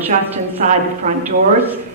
and just inside the front doors,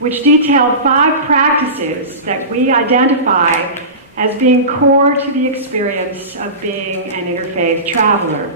which detailed 5 practices that we identify as being core to the experience of being an interfaith traveler.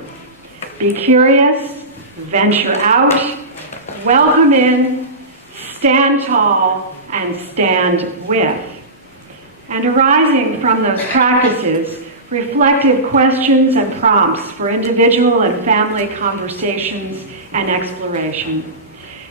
Be curious, venture out, welcome in, stand tall, and stand with. And arising from those practices, reflective questions and prompts for individual and family conversations and exploration.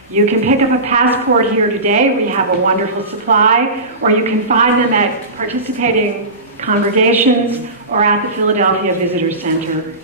You can pick up a passport here today. We have a wonderful supply, or you can find them at participating congregations or at the Philadelphia Visitor Center.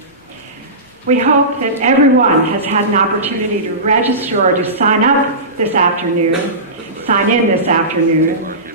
We hope that everyone has had an opportunity to register or to sign in this afternoon,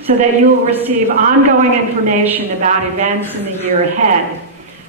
so that you will receive ongoing information about events in the year ahead.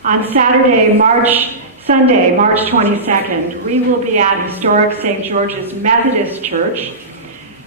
On Sunday, March 22nd, we will be at historic St. George's Methodist Church,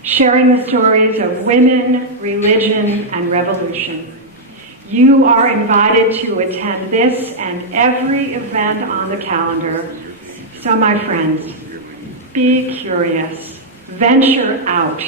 sharing the stories of women, religion, and revolution. You are invited to attend this and every event on the calendar. So, my friends, be curious, venture out,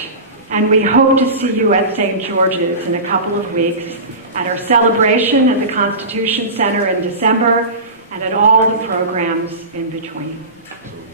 and we hope to see you at St. George's in a couple of weeks, at our celebration at the Constitution Center in December, and at all the programs in between.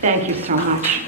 Thank you so much.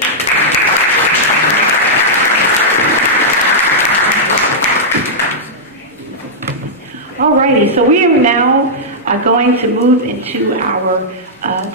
Alrighty, so we are now going to move into our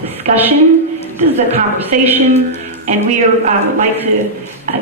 discussion. This is a conversation, and we would like to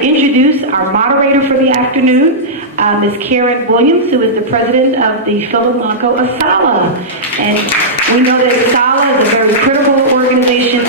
introduce our moderator for the afternoon, Ms. Karen Williams, who is the president of the Philadelphia Asala. And we know that Asala is a very critical organization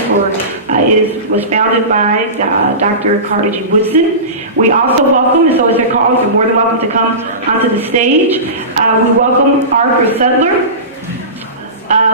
was founded by Dr. Carter G. Woodson. We also welcome, and so as they're called, you're more than welcome to come onto the stage. We welcome Arthur Sudler,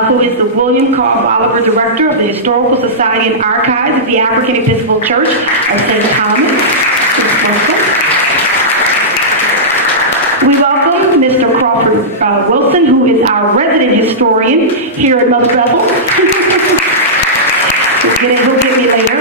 who is the William Cobb Oliver Director of the Historical Society and Archives of the African Episcopal Church of St. Cavaness. We welcome Mr. Crawford Wilson, who is our resident historian here at Bethel. He'll get me later.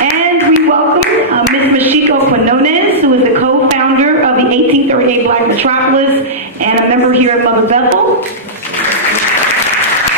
And we welcome Ms. Mashiko Quinones, who is the co-founder of the 1838 Black Metropolis and a member here at Mother Bethel.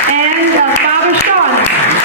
And Father Sean,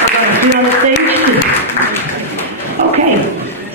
we're going to be on the stage. Okay,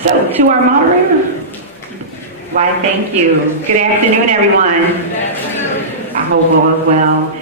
so to our moderator. Why, thank you. Good afternoon, everyone. I hope all is well.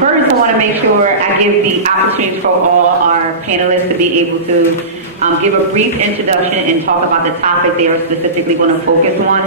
First, I want to make sure I give the opportunity for all our panelists to be able to give a brief introduction and talk about the topic they are specifically going to focus on.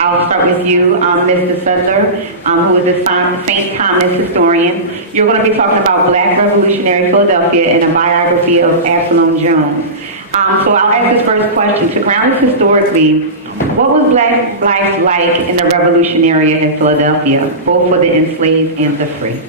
I'll start with you, Mr. Sudler, who is a St. Thomas historian. You're going to be talking about Black Revolutionary Philadelphia and a biography of Absalom Jones. So I'll ask this first question. To ground us historically, what was Black life like in the Revolutionary era in Philadelphia, both for the enslaved and the free?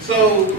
So,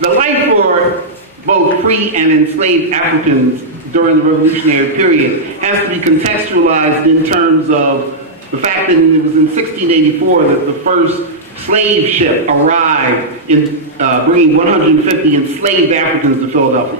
the life for both free and enslaved Africans during the Revolutionary period has to be contextualized in terms of the fact that it was in 1684 that the first slave ship arrived in bringing 150 enslaved Africans to Philadelphia.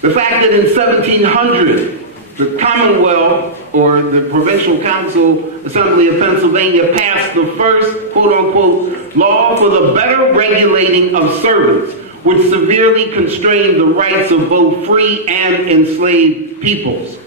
The fact that in 1700 the Commonwealth, or the Provincial Council Assembly of Pennsylvania, passed the first quote-unquote law for the better regulating of servants, which severely constrained the rights of both free and enslaved peoples,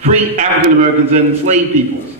free African Americans and enslaved peoples.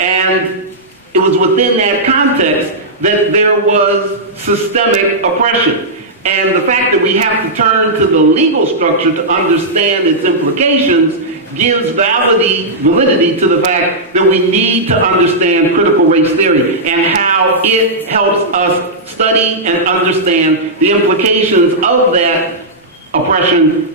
And it was within that context that there was systemic oppression. And the fact that we have to turn to the legal structure to understand its implications gives validity to the fact that we need to understand critical race theory and how it helps us study and understand the implications of that oppression,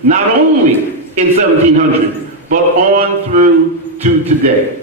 not only in 1700, but on through to today.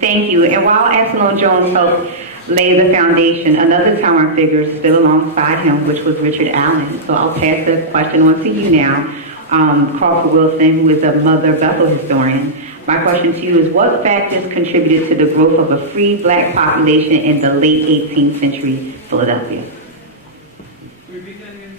Thank you. And while Absalom Jones helped lay the foundation, another towering figure stood alongside him, which was Richard Allen. So I'll pass the question on to you now. Crawford Wilson, who is a Mother Bethel historian. My question to you is, what factors contributed to the growth of a free Black population in the late 18th century Philadelphia? Repeat that again.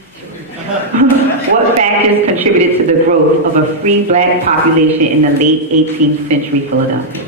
What factors contributed to the growth of a free black population in the late 18th century Philadelphia?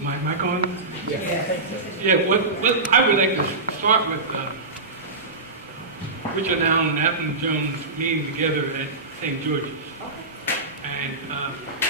Am I going? Yeah, what I would like to start with Richard Allen and Absalom Jones meeting together at St. George's. And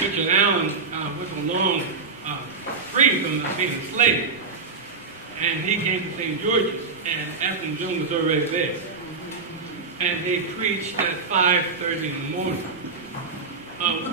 Richard Allen was along free from being a slave. And he came to St. George's, and Absalom Jones was already there. And they preached at 5:30 in the morning,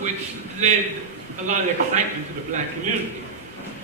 which led a lot of excitement to the black community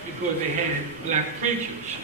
because they had black preachers.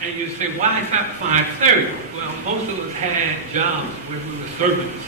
And you say, why is that 5:30? Well, most of us had jobs where we were servants,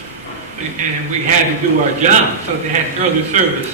and we had to do our job. So they had early service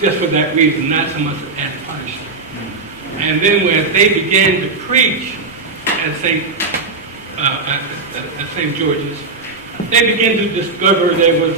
just for that reason, not so much as punishment. And then when they began to preach at St. George's, they began to discover there was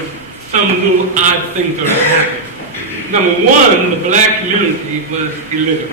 some little odd things that were happening. Number one, the black community was illiterate.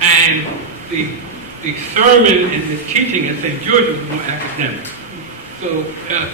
And the sermon and the teaching at St. George's was more academic. So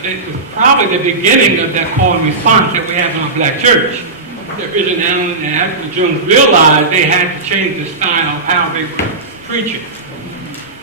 it was probably the beginning of that call and response that we have in our black church. That Richard Allen and Absalom Jones realized they had to change the style of how they were preaching.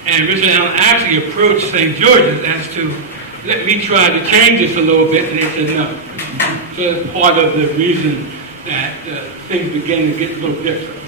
And Richard Allen actually approached St. George's as to, let me try to change this a little bit, and they said no. So that's part of the reason that things began to get a little different.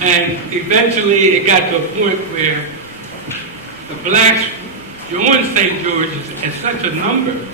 And eventually it got to a point where the blacks joined St. George's at such a number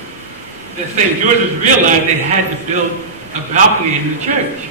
that St. George's realized they had to build a balcony in the church.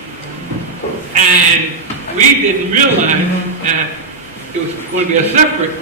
And we didn't realize that it was going to be a separate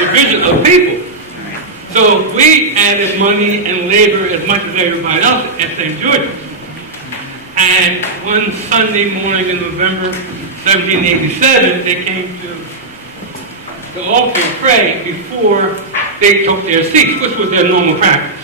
division of people. So we added money and labor as much as everybody else at St. George's. And one Sunday morning in November 1787, they came to the altar to pray before they took their seats, which was their normal practice.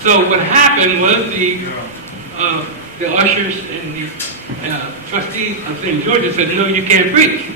So what happened was the ushers and the trustees of St. George's said, no, you can't preach.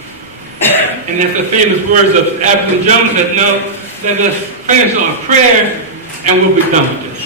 And that's the famous words of Absalom Jones said, no, let us finish our prayer and we'll be done with this.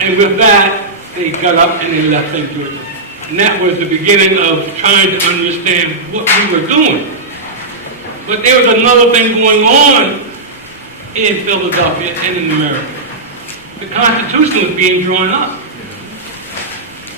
And with that, they got up and they left St. George's. And that was the beginning of trying to understand what we were doing. But there was another thing going on in Philadelphia and in America. The Constitution was being drawn up.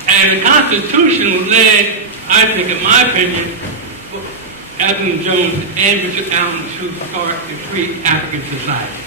And the Constitution led, I think, in my opinion, Absalom Jones and Richard Allen to start the Free African Society.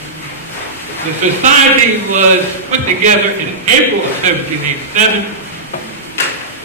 The society was put together in April of 1787.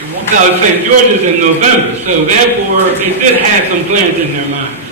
It walked out of St. George's in November, so therefore they did have some plans in their minds.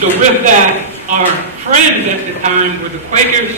So with that, our friends at the time were the Quakers,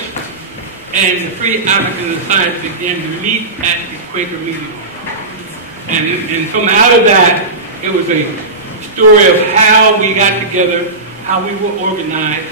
and the Free African Society began to meet at the Quaker meeting. And from out of that, it was a story of how we got together, how we were organized,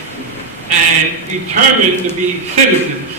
and determined to be citizens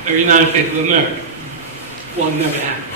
of the United States of America. Well, it never happened.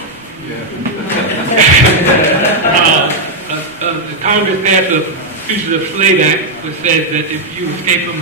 The Congress passed a Fugitive Slave Act, which says that if you escape from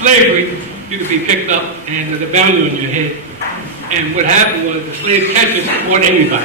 slavery, you could be picked up and there's a bounty on your head. And what happened was the slave catchers fought anybody.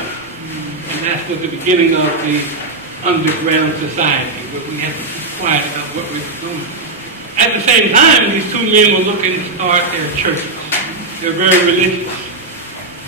And that was the beginning of the underground society, where we had to be quiet about what we were doing. At the same time, these two men were looking to start their churches. They're very religious.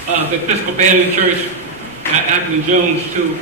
The Episcopal Church got Absalom Jones to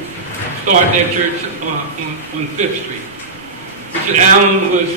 start their church on 5th Street. Richard Allen was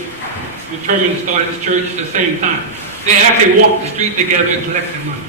determined to start his church at the same time. They actually walked the street together and collected money.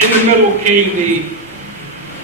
In the middle came the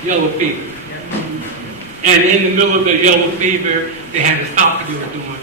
yellow fever. And in the middle of the yellow fever, they had to stop what they were doing.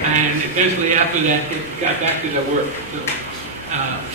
And eventually after that, they got back to their work. So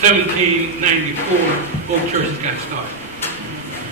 1794, both churches got started.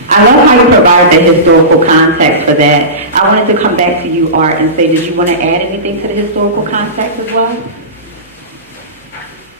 I love how you provide the historical context for that. I wanted to come back to you, Art, and say, did you want to add anything to the historical context as well?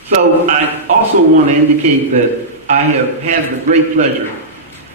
So I also want to indicate that I have had the great pleasure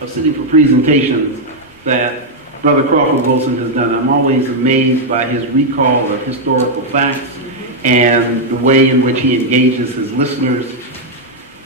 of sitting for presentations that Brother Crawford Wilson has done. I'm always amazed by his recall of historical facts and the way in which he engages his listeners.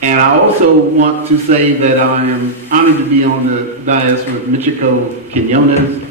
And I also want to say that I am honored to be on the dais with Michiko Quinones.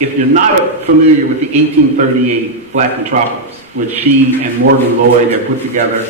If you're not familiar with the 1838 Black Metropolis, which she and Morgan Lloyd have put together,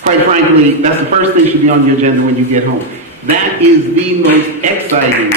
quite frankly, that's the first thing should be on your agenda when you get home. That is the most exciting.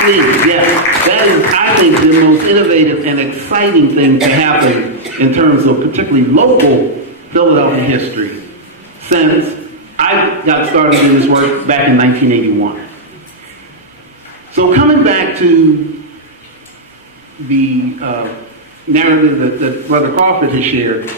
Please, yes. That is, I think, the most innovative and exciting thing to happen in terms of particularly local Philadelphia history since I got started in this work back in 1981. So coming back to the narrative that Brother Crawford has shared,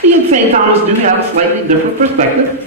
he and St. Thomas do have a slightly different perspective.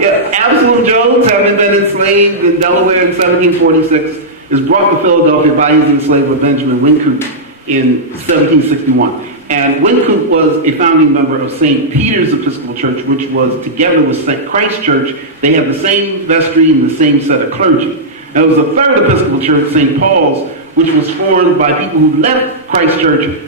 Yeah, Absalom Jones, having been enslaved in Delaware in 1746, is brought to Philadelphia by his enslaver Benjamin Wynkoop in 1761. And Wynkoop was a founding member of St. Peter's Episcopal Church, which was, together with St. Christ Church, they had the same vestry and the same set of clergy. And it was a third Episcopal Church, St. Paul's, which was formed by people who left Christ Church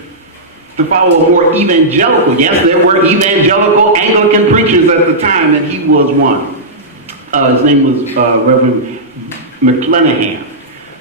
to follow a more evangelical. Yes, there were evangelical Anglican preachers at the time, and he was one. His name was Reverend McClenahan.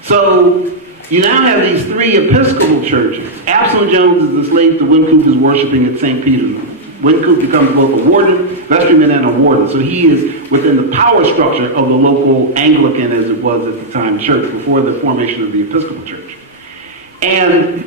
So you now have these three Episcopal churches. Absalom Jones is enslaved to Wynkoop, is worshiping at St. Peter's. Wynkoop becomes both a warden, vestryman, and a warden. So he is within the power structure of the local Anglican, as it was at the time, church, before the formation of the Episcopal Church. And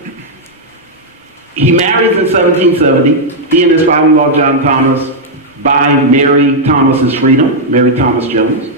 he marries in 1770. He and his father-in-law, John Thomas, buy Mary Thomas's freedom, Mary Thomas Jones.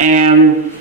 And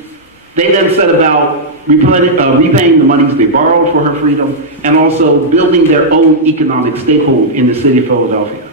they then set about repaying the monies they borrowed for her freedom and also building their own economic stakehold in the city of Philadelphia.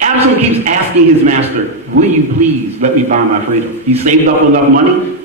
Absalom keeps asking his master, will you please let me buy my freedom? He saved up enough money.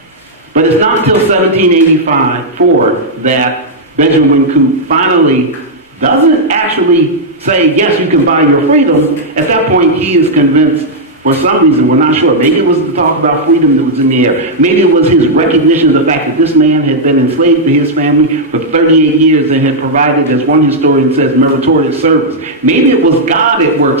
But it's not until 1785 that Benjamin Wynkoop finally doesn't actually say, yes, you can buy your freedom. At that point, he is convinced, for some reason, we're not sure. Maybe it was the talk about freedom that was in the air. Maybe it was his recognition of the fact that this man had been enslaved to his family for 38 years and had provided, as one historian says, meritorious service. Maybe it was God at work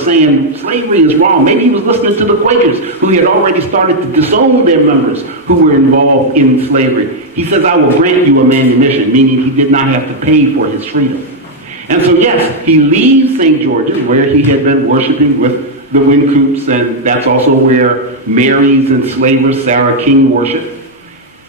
saying slavery is wrong. Maybe he was listening to the Quakers who had already started to disown their members who were involved in slavery. He says, I will grant you a manumission, meaning he did not have to pay for his freedom. And so, yes, he leaves St. George's, where he had been worshiping with the Wynkoops, and that's also where Mary's enslaver Sarah King worshiped.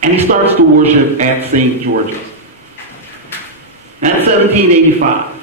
And he starts to worship at St. George's. That's 1785.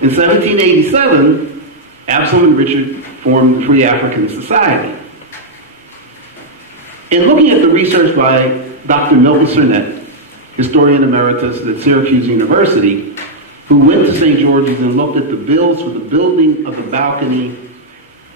In 1787, Absalom and Richard formed the Free African Society. In looking at the research by Dr. Milton Cernett, historian emeritus at Syracuse University, who went to St. George's and looked at the bills for the building of the balcony,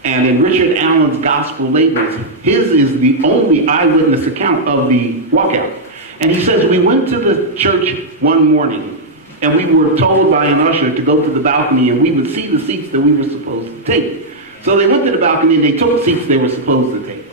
and in Richard Allen's gospel labels, his is the only eyewitness account of the walkout. And he says, we went to the church one morning, and we were told by an usher to go to the balcony, and we would see the seats that we were supposed to take. So they went to the balcony, and they took seats they were supposed to take,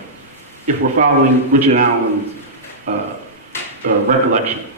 if we're following Richard Allen's recollection.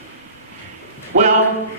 Well,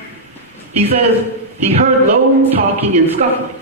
he says he heard low talking and scuffling.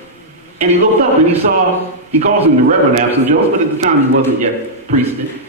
And he looked up and he saw, he calls him the Reverend Absalom Jones, but at the time he wasn't yet priested,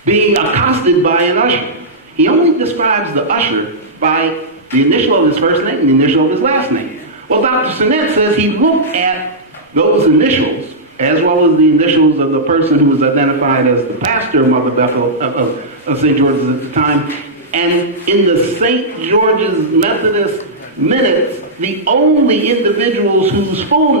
being accosted by an usher. He only describes the usher by the initial of his first name and the initial of his last name. Well, Dr. Sennett says he looked at those initials, as well as the initials of the person who was identified as the pastor of Mother Bethel of St. George's at the time, and in the St. George's Methodist minutes, the only individuals whose full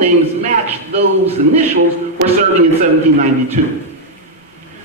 names matched those initials were serving in 1792.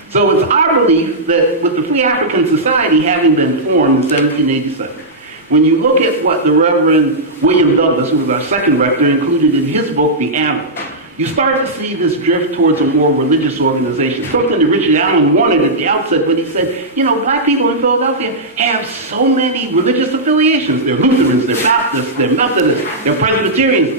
So it's our belief that with the Free African Society having been formed in 1787, when you look at what the Reverend William Douglas, who was our second rector, included in his book, The Annal, you start to see this drift towards a more religious organization, something that Richard Allen wanted at the outset, but he said, you know, black people in Philadelphia have so many religious affiliations. They're Lutherans, they're Baptists, they're Methodists, they're Presbyterians.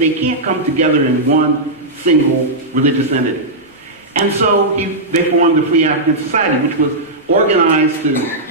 They can't come together in one single religious entity. And so they formed the Free African Society, which was organized to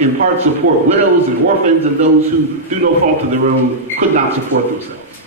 in part support widows and orphans and those who, through no fault of their own, could not support themselves.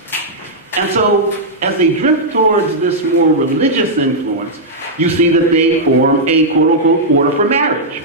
And so as they drift towards this more religious influence, you see that they form a quote-unquote order for marriage.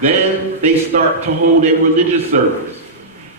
Then they start to hold a religious service.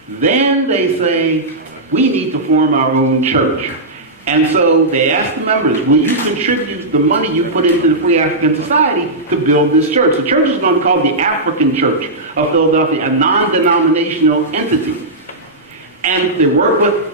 Then they say, we need to form our own church. And so they ask the members, will you contribute the money you put into the Free African Society to build this church? The church is going to be called the African Church of Philadelphia, a non-denominational entity. And they work with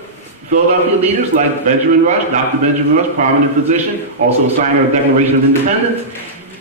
Philadelphia leaders like Benjamin Rush, Dr. Benjamin Rush, prominent physician, also a signer of the Declaration of Independence,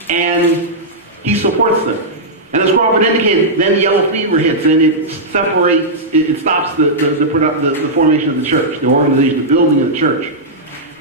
and he supports them. And as Crawford indicated, then yellow fever hits and it separates, it stops the formation of the church, the organization, the building of the church.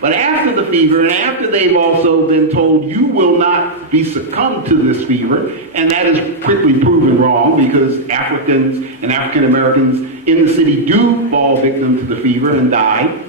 But after the fever, and after they've also been told you will not be succumbed to this fever, and that is quickly proven wrong because Africans and African Americans in the city do fall victim to the fever and die,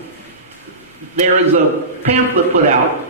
there is a pamphlet put out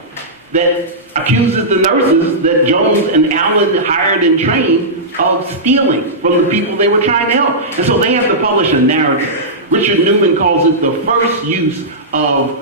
that accuses the nurses that Jones and Allen hired and trained of stealing from the people they were trying to help. And so they have to publish a narrative. Richard Newman calls it the first use of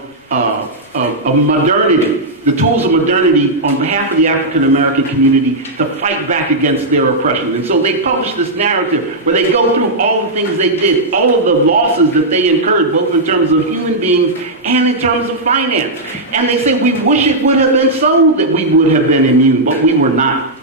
modernity, the tools of modernity on behalf of the African American community to fight back against their oppression. And so they publish this narrative where they go through all the things they did, all of the losses that they incurred, both in terms of human beings and in terms of finance. And they say, we wish it would have been so that we would have been immune, but we were not.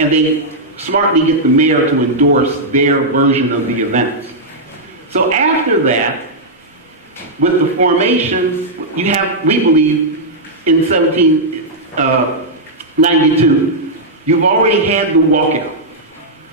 And they smartly get the mayor to endorse their version of the events. So after that, with the formation, you have, we believe, in 1792, you've already had the walkout.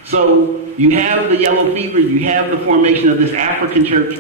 So you have the yellow fever, you have the formation of this African church.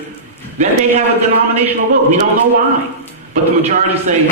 Then they have a denominational vote. We don't know why. But the majority say,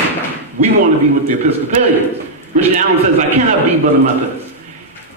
we want to be with the Episcopalians. Richard Allen says, I cannot be but a Methodist.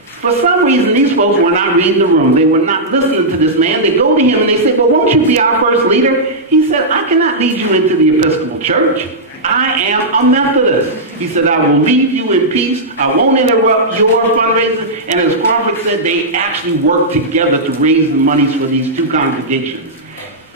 For some reason, these folks were not reading the room. They were not listening to this man. They go to him and they say, well, won't you be our first leader? He said, I cannot lead you into the Episcopal Church. I am a Methodist. He said, I will leave you in peace. I won't interrupt your fundraising. And as Crawford said, they actually worked together to raise the monies for these two congregations.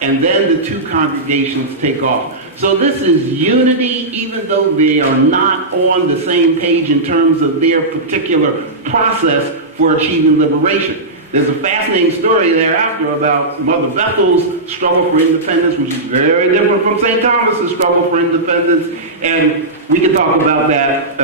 And then the two congregations take off. So this is unity, even though they are not on the same page in terms of their particular process for achieving liberation. There's a fascinating story thereafter about Mother Bethel's struggle for independence, which is very different from St. Thomas's struggle for independence, and we can talk about that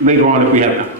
later on if we have time.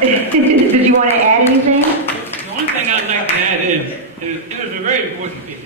Did you want to add anything? The only thing I'd like to add is it was a very important piece.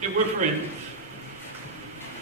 They were friends,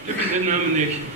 different denominations.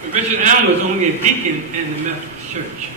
But Richard Allen was only a deacon in the Methodist Church.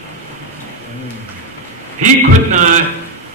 He could not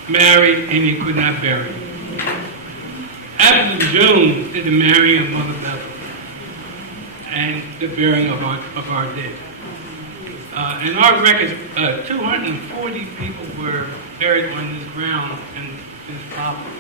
marry and he could not bury. Absalom Jones did the marrying of Mother Bethel and the burying of our dead. In our records, 240 people were buried on this ground in this property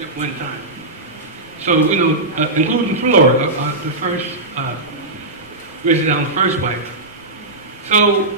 at one time. So, including Flora, the first, Richard Allen's first wife. So,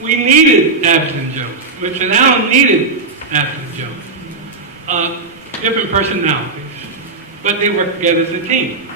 we needed Absalom Jones. Richard Allen needed Absalom Jones. Different personalities, but they worked together as a team.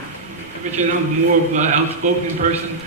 Richard Allen was more of an outspoken person.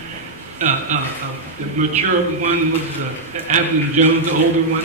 The mature one was Absalom Jones, the older one.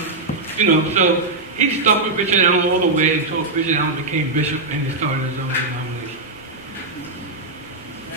So he stuck with Richard Allen all the way until Richard Allen became bishop and he started his own denomination.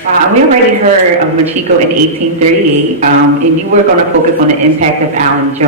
We already heard of Machiko in 1838, and you were going to focus on the impact of Allen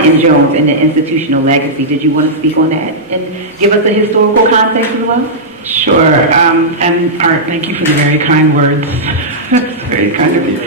and Jones in the institutional legacy. Did you want to speak on that and give us a historical context as well? Sure, and Art, thank you for the very kind words. Very kind of you.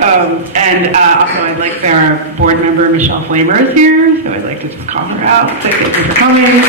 And also, I'd like our board member, Michelle Flamer, is here, so I'd like to just call her out. So thank you for coming.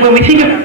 When we think about...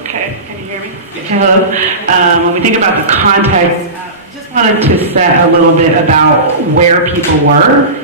Okay, can you hear me? Hello. When we think about the context, just wanted to set a little bit about where people were.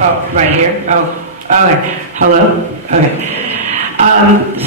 Oh, right here? Oh, okay. Hello? Okay.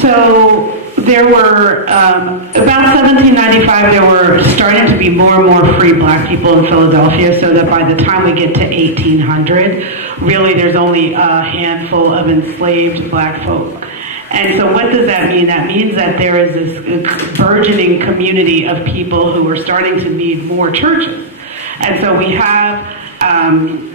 So there were, about 1795, there were starting to be more and more free black people in Philadelphia, so that by the time we get to 1800, really there's only a handful of enslaved black folk. And so what does that mean? That means that there is this burgeoning community of people who are starting to need more churches. And so we have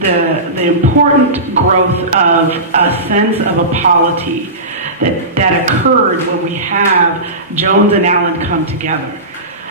the important growth of a sense of a polity that occurred when we have Jones and Allen come together.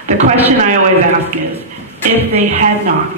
The question I always ask is, if they had not,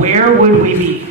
where would we be?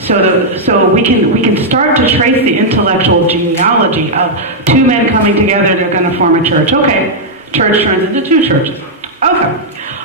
So we can start to trace the intellectual genealogy of two men coming together, they're going to form a church. Okay, church turns into two churches. Okay,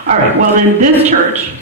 all right, well then this church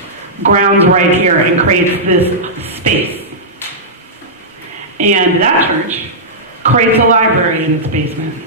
grounds right here and creates this space. And that church creates a library in its basement.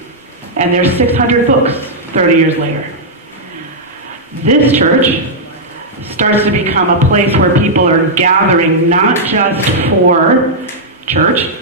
And there's 600 books 30 years later. This church starts to become a place where people are gathering not just for church,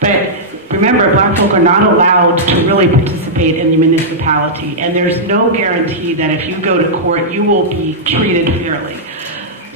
but remember, black folk are not allowed to really participate in the municipality, and there's no guarantee that if you go to court, you will be treated fairly.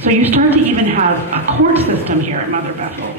So you start to even have a court system here at Mother Bethel.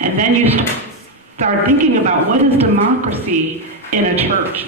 And then you start thinking about what is democracy in a church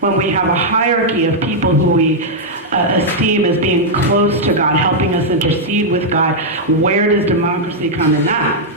when we have a hierarchy of people who we esteem as being close to God, helping us intercede with God. Where does democracy come in that?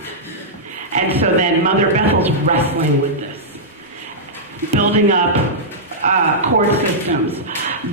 And so then Mother Bethel's wrestling with this, building up court systems,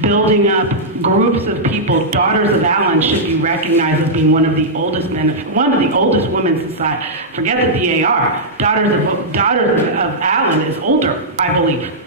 building up groups of people. Daughters of Allen should be recognized as being one of the oldest women's society. Forget the DAR. Daughters of Allen is older, I believe.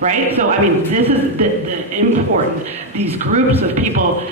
Right? So, I mean, this is the important, these groups of people.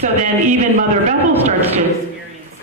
So then even Mother Bethel starts to experience,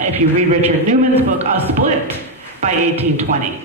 if you read Richard Newman's book, a split by 1820.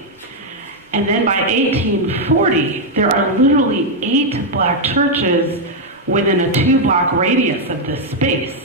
And then by 1840, there are literally 8 black churches within a 2-block radius of this space.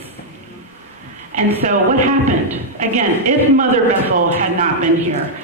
And so what happened? Again, if Mother Bethel had not been here,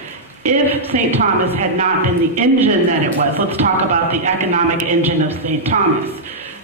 if St. Thomas had not been the engine that it was, let's talk about the economic engine of St. Thomas.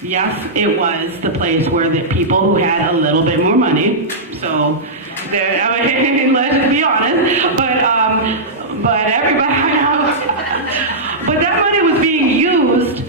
Yes, it was the place where the people who had a little bit more money, so let's be honest, but everybody else, but that money was being used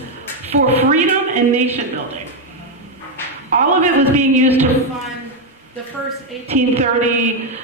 for freedom and nation building. All of it was being used to fund the first 1830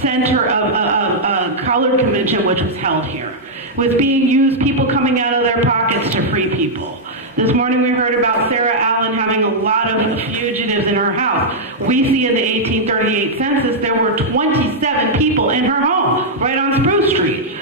center of a colored convention, which was held here. Was being used, people coming out of their pockets to free people. This morning we heard about Sarah Allen having a lot of fugitives in her house. We see in the 1838 census there were 27 people in her home, right on Spruce Street.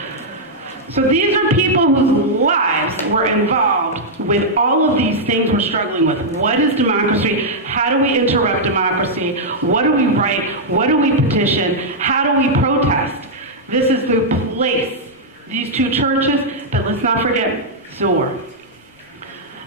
So these are people whose lives were involved with all of these things we're struggling with. What is democracy? How do we interrupt democracy? What do we write? What do we petition? How do we protest? This is the place, these two churches, but let's not forget Zor.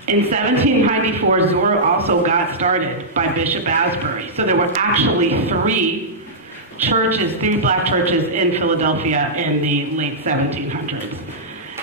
In 1794, Zor also got started by Bishop Asbury. So there were actually 3 black churches in Philadelphia in the late 1700s.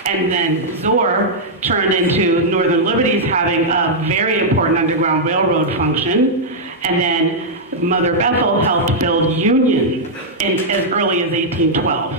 And then Zor turned into Northern Liberties having a very important Underground Railroad function. And then Mother Bethel helped build Union as early as 1812.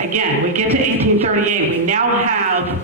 Again, we get to 1838, we now have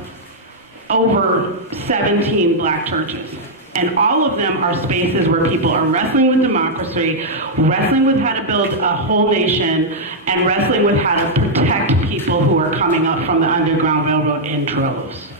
over 17 black churches. And all of them are spaces where people are wrestling with democracy, wrestling with how to build a whole nation, and wrestling with how to protect people who are coming up from the Underground Railroad in droves.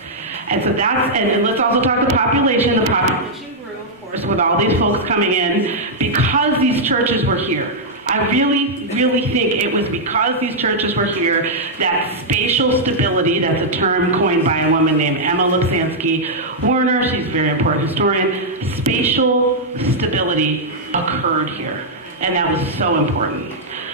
And so that's, and let's also talk the population. The population grew, of course, with all these folks coming in because these churches were here. I really, really think it was because these churches were here that spatial stability, that's a term coined by a woman named Emma Lipsansky-Werner, she's a very important historian, spatial stability occurred here, and that was so important.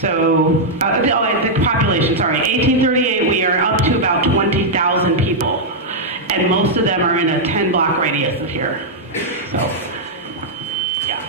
So, the population, 1838, we are up to about 20,000 people, and most of them are in a 10-block radius of here. So, yeah.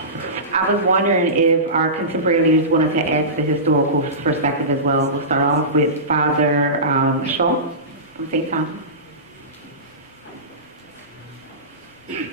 I was wondering if our contemporary leaders wanted to add the historical perspective as well. We'll start off with Father Schultz from St. Thomas.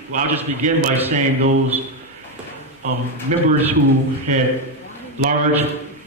Well, I'll just begin by saying those members who had large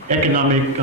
economic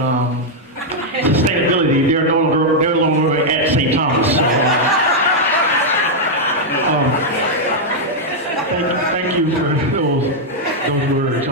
sustainability, they're no longer at St. Thomas. Thank you for those words.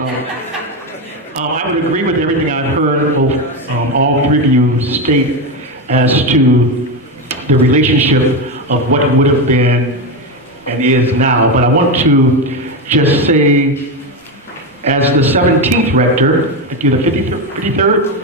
I would agree with everything I've heard both all three of you state as to the relationship of what would have been and is now. But I want to just say, as the 17th rector, thank you, the 53rd,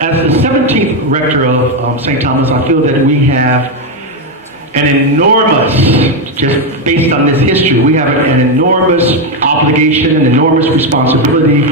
as the 17th rector of St. Thomas, I feel that we have an enormous, just based on this history, we have an enormous obligation, an enormous responsibility,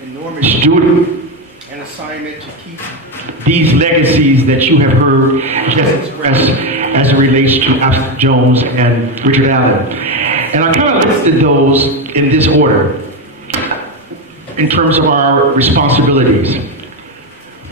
enormous duty, and assignment to keep these legacies that you have heard just expressed as it relates to Absalom Jones and Richard Allen. And I kind of listed those in this order in terms of our responsibilities.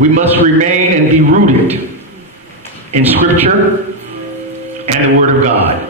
We must remain and be rooted in Scripture and the Word of God.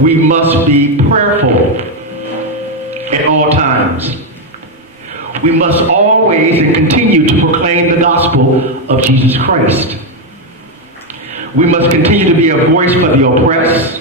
We must be prayerful at all times. We must always and continue to proclaim the gospel of Jesus Christ. We must continue to be a voice for the oppressed,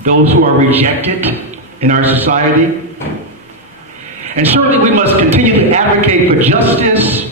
those who are rejected in our society. And certainly we must continue to advocate for justice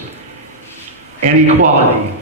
and equality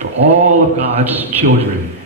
for all of God's children.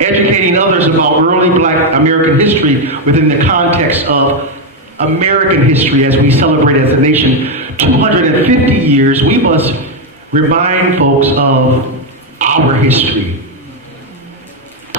Educating others about early Black American history within the context of American history as we celebrate as a nation 250 years, we must remind folks of our history.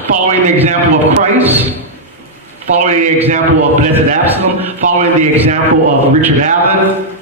Following the example of Christ, following the example of Blessed Absalom, following the example of Richard Allen,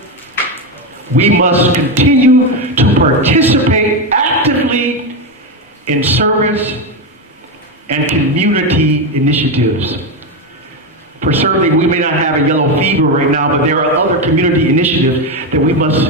we must continue to participate actively in service and community initiatives. For certainly, we may not have a yellow fever right now, but there are other community initiatives that we must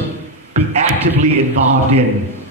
be actively involved in.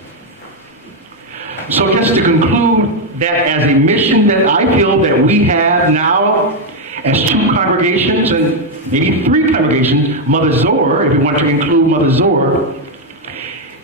So just to conclude, that as a mission that I feel that we have now as two congregations and maybe three congregations, Mother Zor, if you want to include Mother Zor,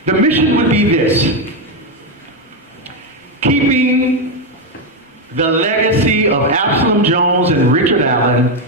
the mission would be this: keeping the legacy of Absalom Jones and Richard Allen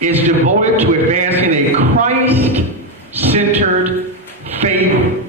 is devoted to advancing a Christ-centered faith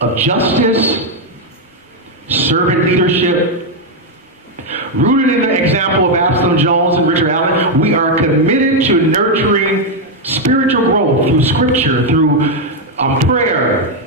of justice, servant leadership. Rooted in the example of Absalom Jones and Richard Allen, we are committed to nurturing spiritual growth through Scripture, through prayer.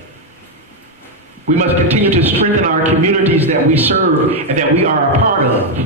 We must continue to strengthen our communities that we serve and that we are a part of.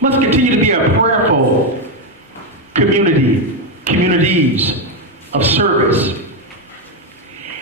Must continue to be a prayerful communities of service.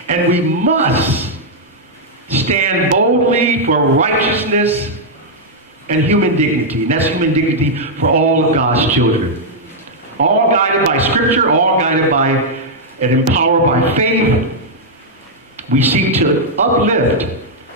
And we must stand boldly for righteousness and human dignity. And that's human dignity for all of God's children. All guided by Scripture, all guided by and empowered by faith. We seek to uplift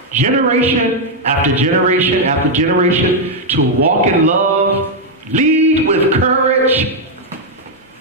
generation after generation after generation to walk in love, lead with courage,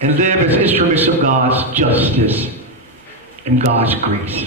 and live as instruments of God's justice and God's grace.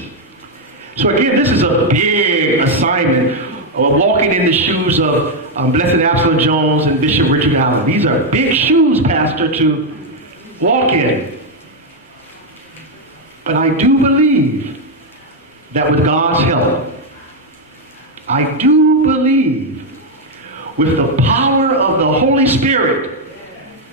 So again, this is a big assignment of walking in the shoes of Blessed Absalom Jones and Bishop Richard Allen. These are big shoes, Pastor, to walk in. But I do believe that with God's help, I do believe with the power of the Holy Spirit,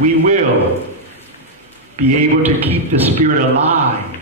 we will be able to keep the Spirit alive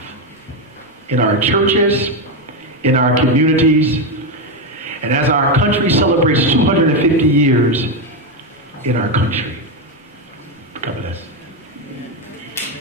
in our churches, in our communities, and as our country celebrates 250 years in our country. God bless.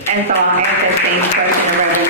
And so I'll ask that same question, Reverend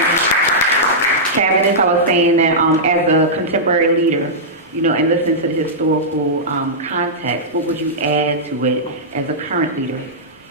Cavaness. I was saying that as a contemporary leader, and listen to the historical context, what would you add to it as a current leader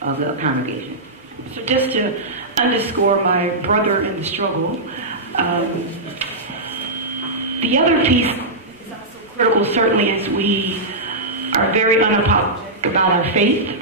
of the congregation? So just to underscore my brother in the struggle, the other piece is also critical, certainly, as we are very unapologetic about our faith,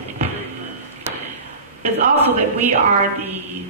is also that we are the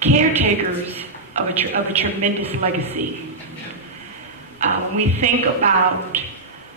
caretakers of a tremendous legacy. When we think about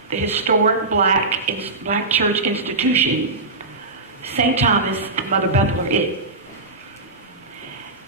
the historic black church institution, St. Thomas and Mother Bethel are it.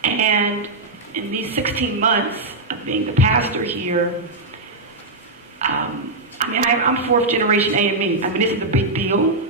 And in these 16 months of being the pastor here, I'm fourth generation AME. This is a big deal.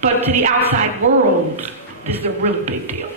But to the outside world, this is a really big deal.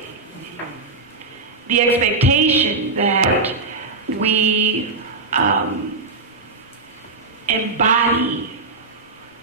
The expectation that we embody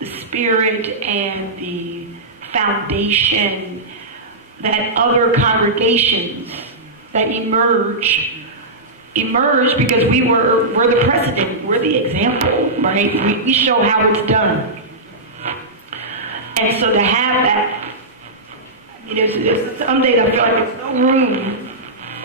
the spirit and the foundation that other congregations that emerge because we're the precedent, we're the example, right? We show how it's done. And so to have that, some days I feel like there's no room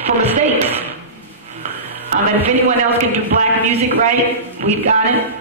for mistakes. And if anyone else can do black music right, we've got it.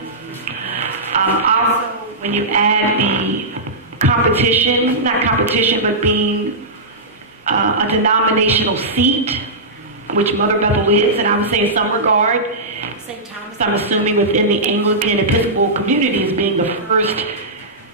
Also, when you add the competition, not competition, but being a denominational seat, which Mother Bethel is, and I would say in some regard, St. Thomas, I'm assuming within the Anglican Episcopal community as being the first,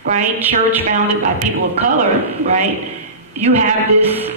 right, church founded by people of color, right? You have this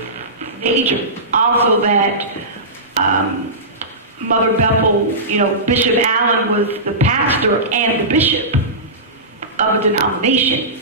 major. Also that Mother Bethel, Bishop Allen was the pastor and the bishop of a denomination.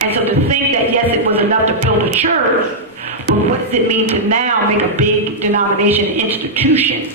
And so to think that, yes, it was enough to build a church, but what does it mean to now make a big denomination institution?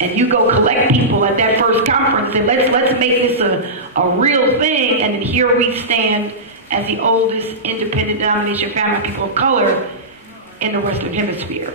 And you go collect people at that first conference and let's make this a real thing, and then here we stand as the oldest independent denomination founded by people of color in the Western Hemisphere.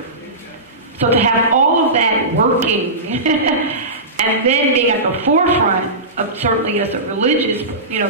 So to have all of that working and then being at the forefront of certainly as a religious,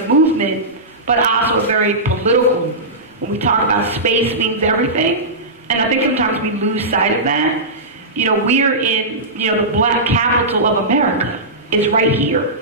movement, but also very political. When we talk about space means everything, and I think sometimes we lose sight of that. We're in, the black capital of America is right here,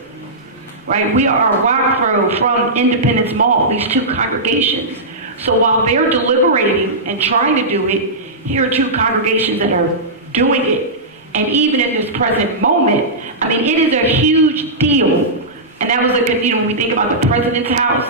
right? We are a rock throw from Independence Mall, these two congregations. So while they're deliberating and trying to do it, here are two congregations that are doing it. And even in this present moment, it is a huge deal. And that was when we think about the president's house.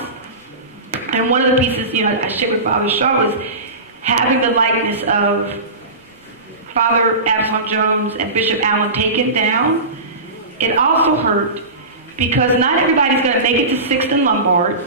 And one of the pieces, I shared with Father Shaw was having the likeness of Father Absalom Jones and Bishop Allen taken down. It also hurt because not everybody's going to make it to 6th and Lombard,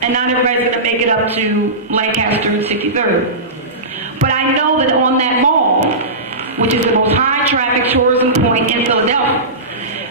and not everybody's going to make it up to Lancaster and 63rd. But I know that on that mall, which is the most high traffic tourism point in Philadelphia,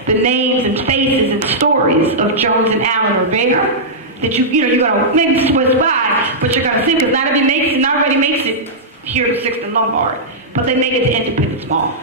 the names and faces and stories of Jones and Allen are there. That you gotta maybe Swiss by, but you're gonna see because not everybody makes it here to 6th and Lombard, but they make it to Independence Mall.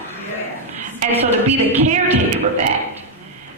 And so to be the caretaker of that,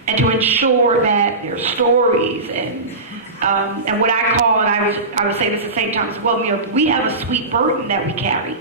and to ensure that their stories and what I call, and I would say this at the same time as well, we have a sweet burden that we carry,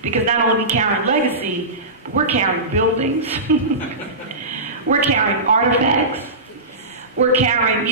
because not only are we carrying legacy, but we're carrying buildings, we're carrying artifacts, we're carrying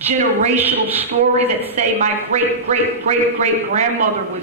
generational stories that say my great-great-great-great-grandmother was,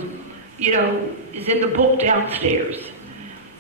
is in the book downstairs.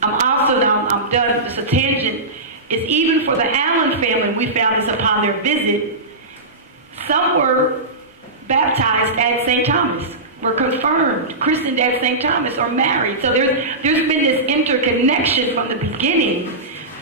I'm done, it's a tangent, is even for the Allen family, we found this upon their visit, some were baptized at St. Thomas, were confirmed, christened at St. Thomas, or married. So there's been this interconnection from the beginning.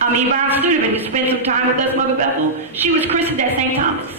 Yvonne Studeman, who spent some time with us, Mother Bethel, she was christened at St. Thomas.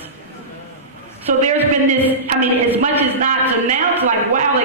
So there's been this, as much as not, so now it's like, wow,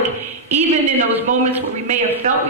even in those moments where we may have felt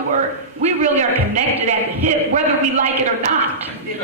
we really are connected at the hip, whether we like it or not. It's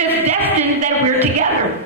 just destined that we're together,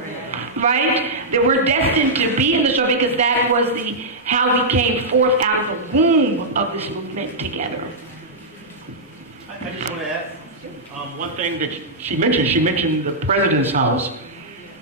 right? That we're destined to be in the show because that was how we came forth out of the womb of this movement together. I just want to add One thing that she mentioned the president's house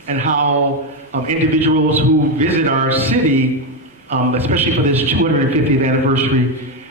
and how individuals who visit our city, especially for this 250th anniversary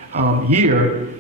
year,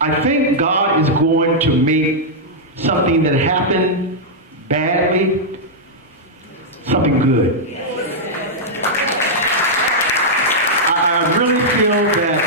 I think God is going to make something that happened badly something good. I really feel that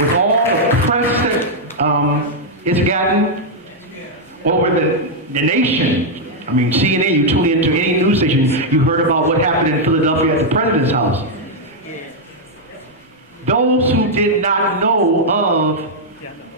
with all the press that it's gotten over the nation, I mean, CNN, you tune into any news station, you heard about what happened in Philadelphia at the president's house. Those who did not know of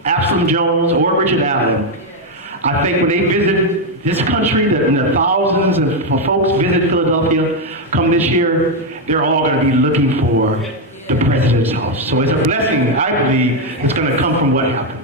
Absalom Jones or Richard Allen, I think when they visit this country, that in the thousands of folks visit Philadelphia come this year, they're all going to be looking for the president's house. So it's a blessing, I believe, it's going to come from what happened.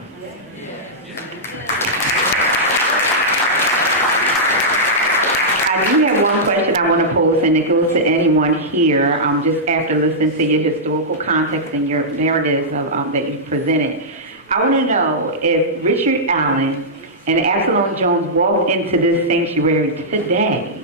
I do have one question I want to pose, and it goes to anyone here, just after listening to your historical context and your narratives that you presented. I want to know if Richard Allen and Absalom Jones walked into this sanctuary today,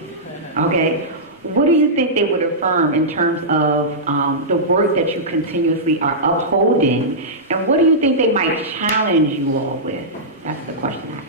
okay, what do you think they would affirm in terms of the work that you continuously are upholding, and what do you think they might challenge you all with? That's the question I have.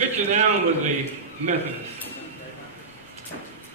Richard Allen was a Methodist.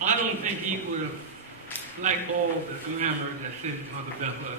I don't think he would have liked all the glamour that's in Mother Bethel.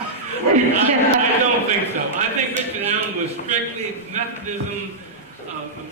I don't think so. I think Richard Allen was strictly Methodism,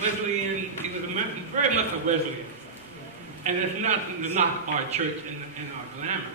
Wesleyan. He was very much a Wesleyan. And it's nothing to knock our church and our glamour.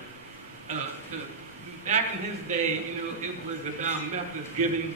Back in his day, it was about Methodist giving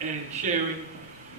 and sharing.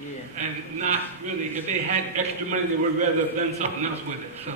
Yeah. And not really, if they had extra money, they would rather have done something else with it. So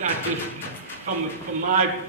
that's just from my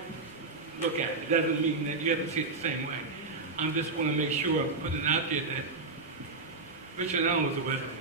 look at it. It doesn't mean that you have to see it the same way. I just want to make sure I'm putting it out there that Richard Allen was a Wesleyan.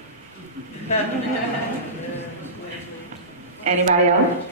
Anybody else?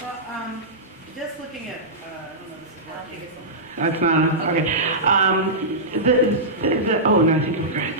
Well, just looking at, I don't know if this is working. That's not, okay. Oh, no, I think we're good.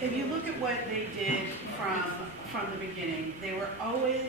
If you look at what they did from the beginning, they were always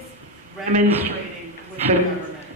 remonstrating with the government.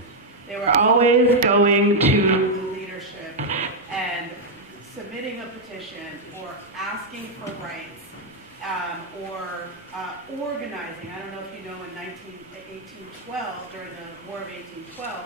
They were always going to the leadership and submitting a petition or asking for rights or organizing. I don't know if you know in 1812, during the War of 1812,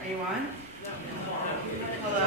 are you on? No. Hello?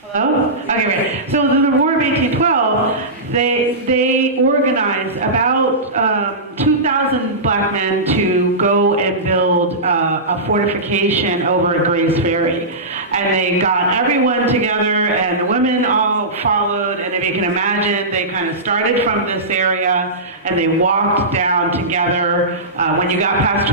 Hello? Okay, right. So the War of 1812, they organized about 2,000 black men to go and build a fortification over at Grays Ferry. And they got everyone together, and the women all followed, and if you can imagine, they kind of started from this area, and they walked down together. When you got past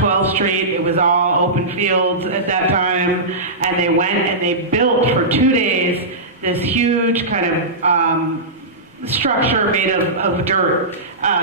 12th Street, it was all open fields at that time, and they went and they built for 2 days this huge kind of structure made of dirt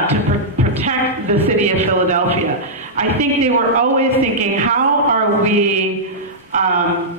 to protect the city of Philadelphia. I think they were always thinking, how are we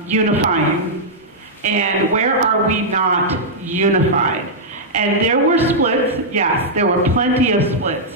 unifying, and where are we not unified? And there were splits, yes, there were plenty of splits,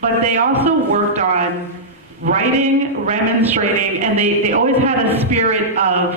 but they also worked on writing, remonstrating, and they always had a spirit of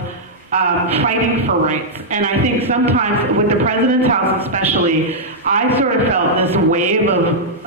fighting for rights. And I think sometimes with the president's house especially, I sort of felt this wave of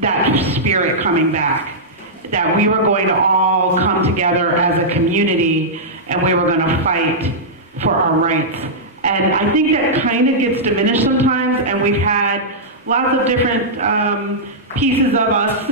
that spirit coming back, that we were going to all come together as a community and we were going to fight for our rights. And I think that kind of gets diminished sometimes, and we've had lots of different pieces of us.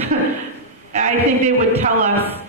I think they would tell us,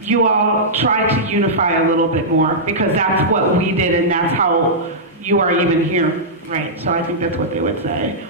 you all try to unify a little bit more, because that's what we did and that's how you are even here, right? So I think that's what they would say.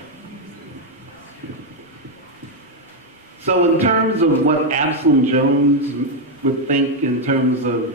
So in terms of what Absalom Jones would think in terms of,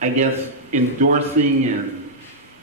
I guess, endorsing and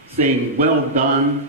saying, well done,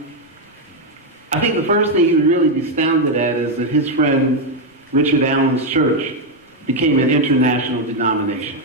I think the first thing he would really be astounded at is that his friend Richard Allen's church became an international denomination.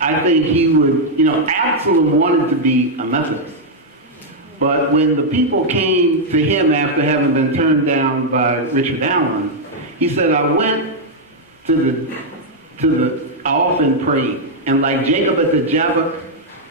I think he would, Absalom wanted to be a Methodist. But when the people came to him after having been turned down by Richard Allen, he said, I went I often prayed. And like Jacob at the Jabbok,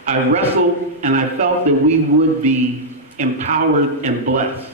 I wrestled and I felt that we would be empowered and blessed.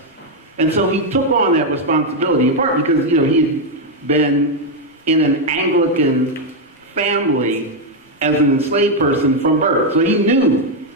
And so he took on that responsibility, in part because, he had been in an Anglican family as an enslaved person from birth. So he knew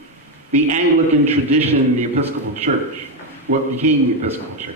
the Anglican tradition, the Episcopal Church, what became the Episcopal Church.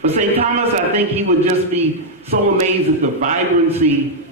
For St. Thomas, I think he would just be so amazed at the vibrancy,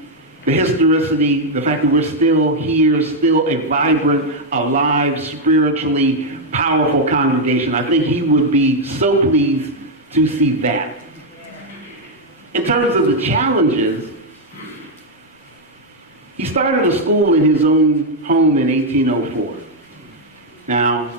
the historicity, the fact that we're still here, still a vibrant, alive, spiritually powerful congregation. I think he would be so pleased to see that. In terms of the challenges, he started a school in his own home in 1804. Now,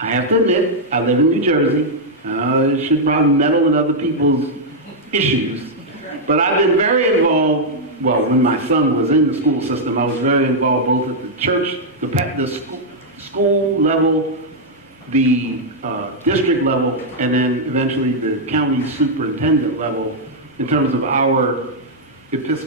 I have to admit, I live in New Jersey. I should probably meddle with other people's issues. But I've been very involved. Well, when my son was in the school system, I was very involved both at the church, the school level, the district level, and then eventually the county superintendent level in terms of our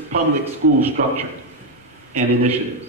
public school structure and initiatives.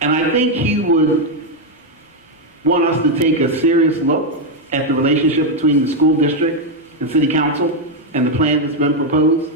And I think he would want us to take a serious look at the relationship between the school district and city council and the plan that's been proposed,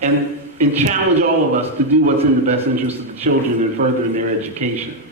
and challenge all of us to do what's in the best interest of the children and furthering their education.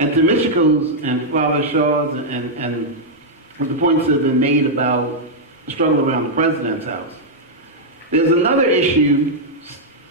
And to Michiko's and Father Shaw's and the points that have been made about the struggle around the president's house, there's another issue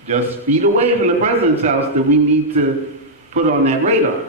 just feet away from the president's house that we need to put on that radar.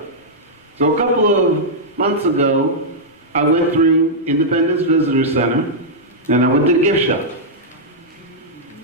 So a couple of months ago, I went through Independence Visitor Center and I went to the gift shop.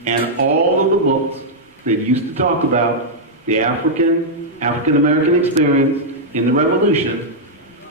And all of the books that used to talk about the African-American experience in the Revolution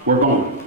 were gone.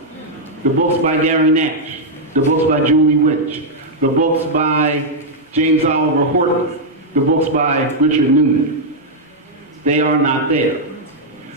The books by Gary Nash, the books by Julie Winch, the books by James Oliver Horton, the books by Richard Newman. They are not there.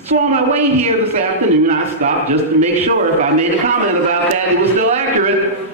So on my way here this afternoon, I stopped just to make sure if I made a comment about that, it was still accurate.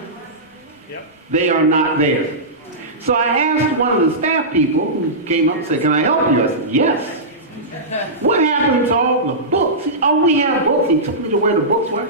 Yep. They are not there. So I asked one of the staff people who came up and said, can I help you? I said, yes. What happened to all the books? Oh, we have books. He took me to where the books were.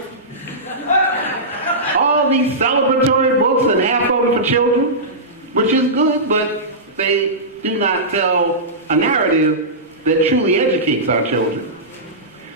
All these celebratory books and half-open for children, which is good, but they do not tell a narrative that truly educates our children.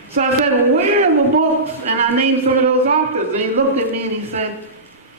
So I said, where are the books? And I named some of those authors. And he looked at me and he said,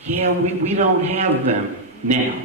yeah, we don't have them now.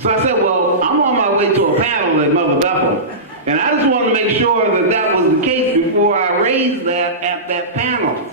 So I said, well, I'm on my way to a panel at Mother Bethel, and I just wanted to make sure that that was the case before I raised that at that panel.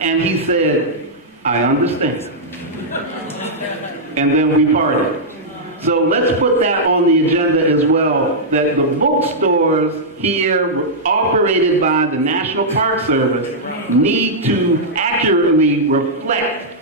And he said, I understand. And then we parted. So let's put that on the agenda as well, that the bookstores here operated by the National Park Service need to accurately reflect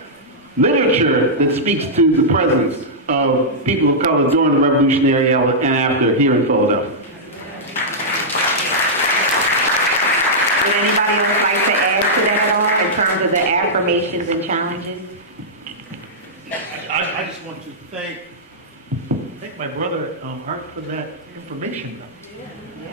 literature that speaks to the presence of people of color during the Revolutionary era and after here in Philadelphia. Would anybody else like to add to that at all in terms of the affirmations and challenges? I just want to thank my brother Art for that information.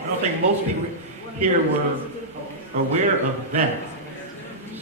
I don't think most people here were aware of that.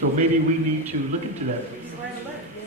So maybe we need to look into that.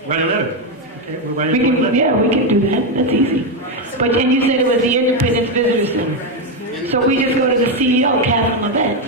Write a letter. Okay, we're writing a letter. Yeah, we can do that. That's easy. But and you said it was the Independence Visitor Center. So we just go to the CEO, Catherine LeVette,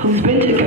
who's been to go.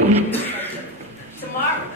Tomorrow.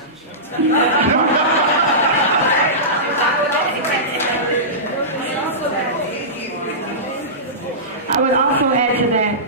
I would also add to that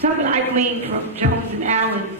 something I gleaned from Jones and Allen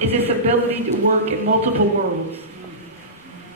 is this ability to work in multiple worlds.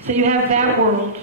So you have that world,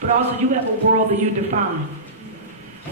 but also you have a world that you define.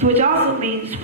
So which also means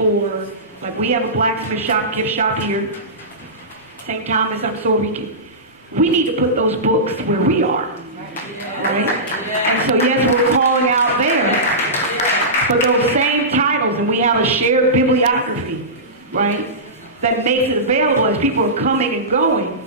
like we have a blacksmith shop, gift shop here. St. Thomas, I'm sure we can we need to put those books where we are, right? And so yes, we're calling out there, but those same titles, and we have a shared bibliography, right, that makes it available as people are coming and going,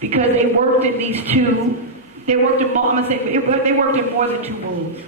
because they worked in these two, they worked in more than two worlds.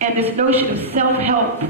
And this notion of self-help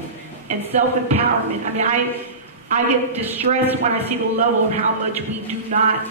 and self-empowerment, I mean, I get distressed when I see the level of how much we do not,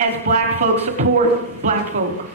as black folks, support black folk.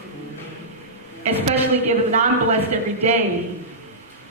Especially given that I'm blessed every day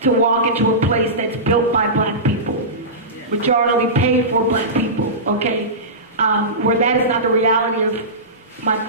to walk into a place that's built by black people, majority paid for black people, okay? Where that is not the reality of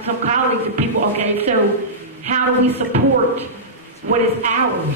some colleagues and people, okay? So how do we support what is ours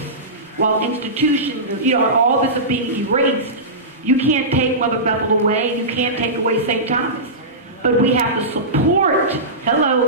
while institutions, are all this is being erased? You can't take Mother Bethel away. You can't take away St. Thomas. But we have to support,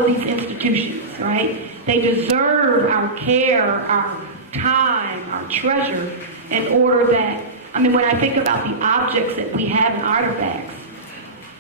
these institutions, right? They deserve our care, our time, our treasure, in order that, when I think about the objects that we have in artifacts,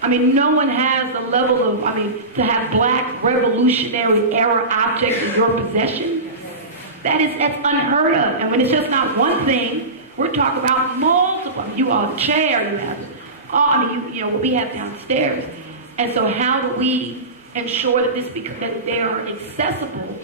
no one has the level of, to have black revolutionary era objects in your possession. That's unheard of. And when it's just not one thing, we're talking about multiple. You have a chair, you have, what we have downstairs. And so how do we ensure that that they are accessible,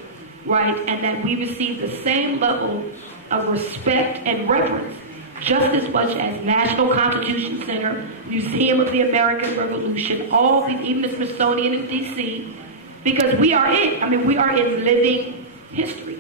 right? And that we receive the same level of respect and reverence, just as much as National Constitution Center, Museum of the American Revolution, all these, even the Smithsonian in D.C., because we are it. We are in living history.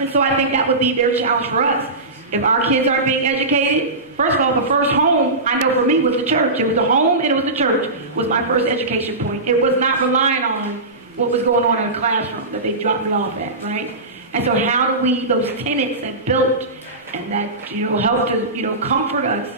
And so I think that would be their challenge for us. If our kids aren't being educated, first of all, the first home, I know for me, was the church. It was the home and it was the church was my first education point. It was not relying on what was going on in a classroom that they dropped me off at, right? And so how do we, those tenets that built and that, helped to, comfort us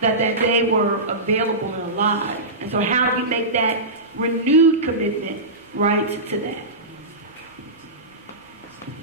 that they were available and alive. And so how do we make that renewed commitment, right, to that?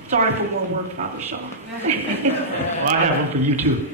Sorry for more work, Father Shaw. Well, I have one for you, too.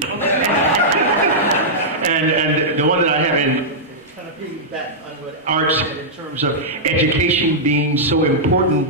and the one that I have in kind of piggyback on what Art said in terms of education being so important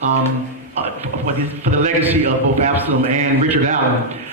for the legacy of both Absalom and Richard Allen.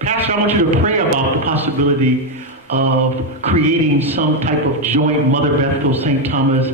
Pastor, I want you to pray about the possibility of creating some type of joint Mother Bethel St. Thomas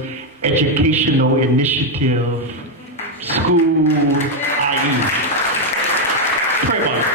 educational initiative, school, IE. Pray about it.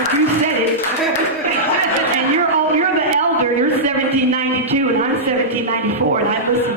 If you said it, and you're the elder, you're 1792 and I'm 1794, and I listen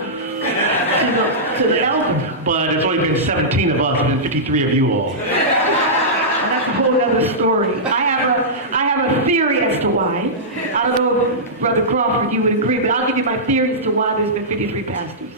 to the elder. But it's only been 17 of us and 53 of you all. That's a whole other story. I have a theory as to why. I don't know if Brother Crawford, you would agree, but I'll give you my theory as to why there's been 53 pastors.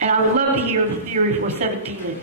And I would love to hear the theory for 17.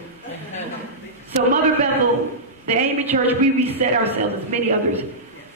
So Mother Bethel, the AME Church, we reset ourselves, as many others,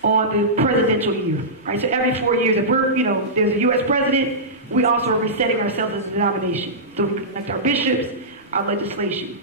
on the presidential year. Right? So every 4 years, if we're, there's a U.S. president, we also are resetting ourselves as a denomination. So we elect our bishops, our legislation.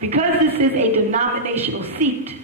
Because this is a denominational seat,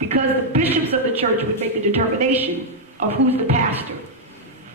because the bishops of the church would make the determination of who's the pastor,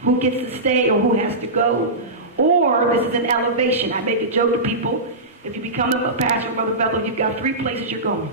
who gets to stay or who has to go, or this is an elevation. I make a joke to people, if you become a pastor of Mother Bethel, you've got 3 places you're going.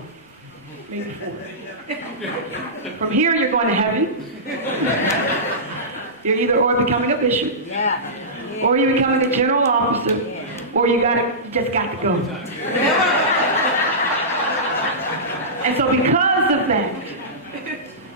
Maybe 4. From here, you're going to heaven. You're either or becoming a bishop, or you're becoming a general officer, or you just got to go. And so because of that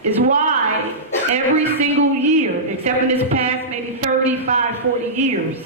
is why every single year, except in this past maybe 35, 40 years,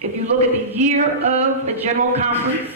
if you look at the year of a general conference,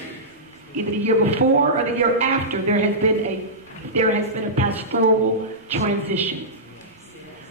either the year before or the year after, there has been a pastoral transition.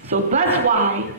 So that's why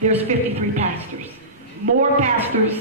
there's 53 pastors, more pastors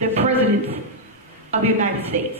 than presidents of the United States,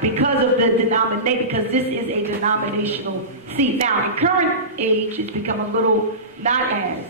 because of the denomination. Because this is a denominational seat. Now, in current age, it's become a little not as.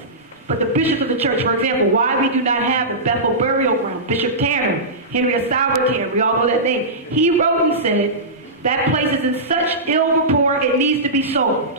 But the bishops of the church, for example, why we do not have the Bethel burial ground, Bishop Tanner, Henry of Sauertier, we all know that name. He wrote and said, that place is in such ill rapport, it needs to be sold.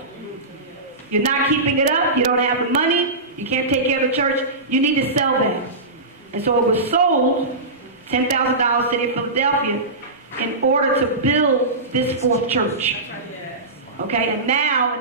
You're not keeping it up, you don't have the money, you can't take care of the church, you need to sell that. And so it was sold $10,000 City of Philadelphia in order to build this fourth church. Okay, and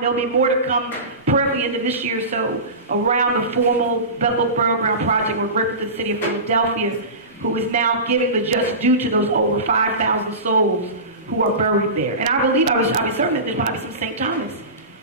there'll be more to come probably into this year or so around the formal Bethel Burial Ground project with the City of Philadelphia, who is now giving the just due to those over 5,000 souls who are buried there. And I believe, I'll be certain that there's probably some St. Thomas.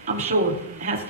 I'm sure.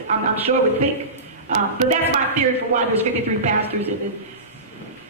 I'm sure it would think. But that's my theory for why there's 53 pastors, and then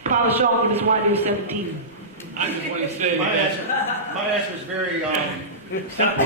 Father Shaw gives us why there's 17. I just want to say My answer is very simple.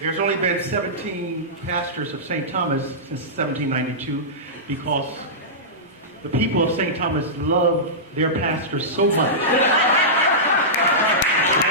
There's only been 17 pastors of St. Thomas since 1792 because the people of St. Thomas love their pastors so much.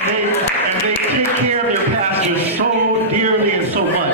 and they take care of their pastors so dearly and so much.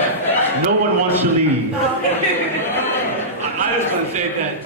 No one wants to leave. I just want to say that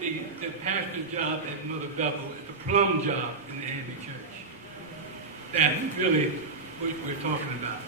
the pastor's job at Mother Bethel is the plum job in the Abbey Church. That's really what we're talking about.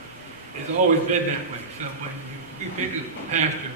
It's always been that way. So when we pick a pastor,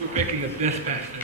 we're picking the best pastor.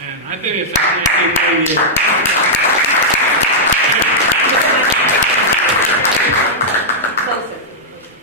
And I think it's 1998.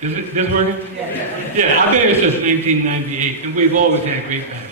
Is this working? Yeah, I think it's just 1998, and we've always had great pastors.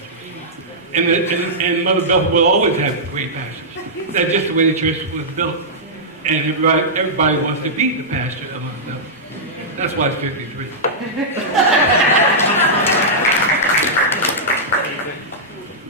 And Mother Bethel will always have great pastors. That's just the way the church was built. And everybody wants to be the pastor of Mother Bethel. That's why it's 53.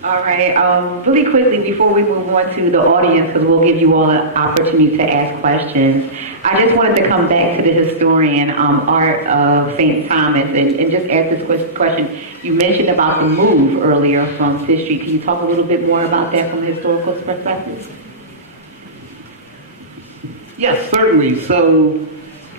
All right, really quickly before we move on to the audience, because we'll give you all an opportunity to ask questions, I just wanted to come back to the historian art of St. Thomas and just ask this question. You mentioned about the move earlier from 5th Street. Can you talk a little bit more about that from a historical perspective? Yes, certainly. So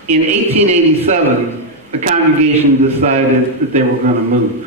in 1887, the congregation decided that they were going to move.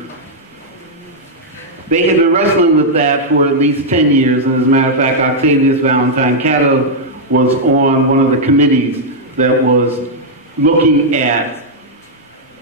They had been wrestling with that for at least 10 years, and as a matter of fact, Octavius Valentine Cato was on one of the committees that was looking at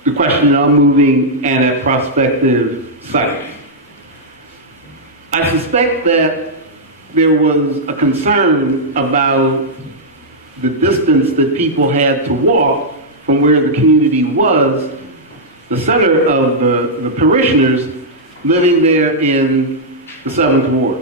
the question of moving and at prospective sites. I suspect that there was a concern about the distance that people had to walk from where the community was, the center of the parishioners living there in the 7th Ward.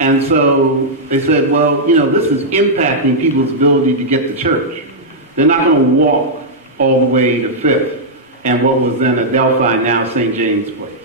And so they said, well, this is impacting people's ability to get to church. They're not going to walk all the way to 5th and what was then Adelphi, now St. James Place.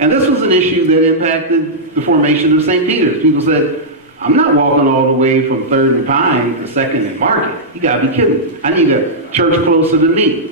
And this was an issue that impacted the formation of St. Peter's. People said, I'm not walking all the way from 3rd and Pine to 2nd and Market. You got to be kidding. I need a church closer to me.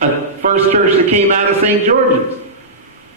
A first church that came out of St. George's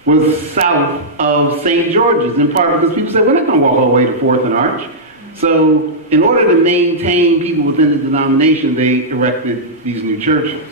was south of St. George's, in part because people said, we're not going to walk all the way to 4th and Arch. So in order to maintain people within the denomination, they erected these new churches.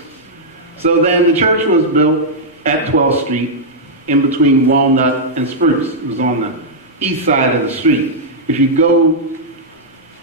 So then the church was built at 12th Street in between Walnut and Spruce. It was on the east side of the street. If you go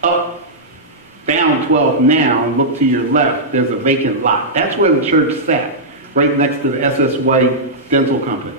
down 12th now and look to your left, there's a vacant lot. That's where the church sat, right next to the SS White Dental Company.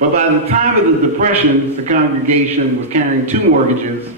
But by the time of the Depression, the congregation was carrying 2 mortgages,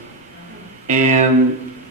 and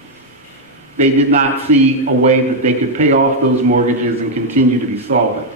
they did not see a way that they could pay off those mortgages and continue to be solvent.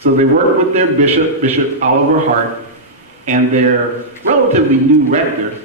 So they worked with their bishop, Bishop Oliver Hart, and their relatively new rector,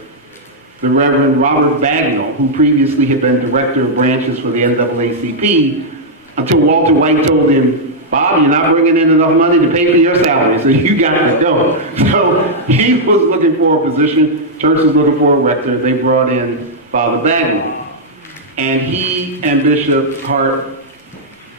the Reverend Robert Bagnall, who previously had been director of branches for the NAACP, until Walter White told him, Bob, you're not bringing in enough money to pay for your salary, so you got to go. So he was looking for a position, church was looking for a rector, they brought in Father Bagnall. And he and Bishop Hart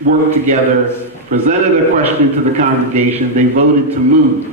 worked together, presented a question to the congregation, they voted to move.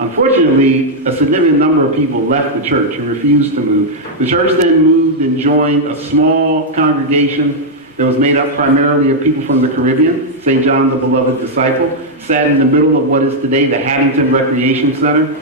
Unfortunately, a significant number of people left the church and refused to move. The church then moved and joined a small congregation that was made up primarily of people from the Caribbean. St. John the Beloved Disciple sat in the middle of what is today the Haddington Recreation Center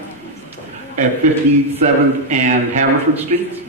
at 57th and Haverford Streets.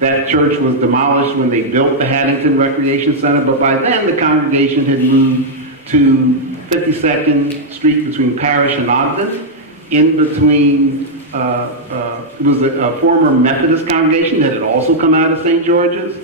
That church was demolished when they built the Haddington Recreation Center, but by then the congregation had moved to 52nd Street between Parish and Ogden, in between it was a former Methodist congregation that had also come out of St. George's.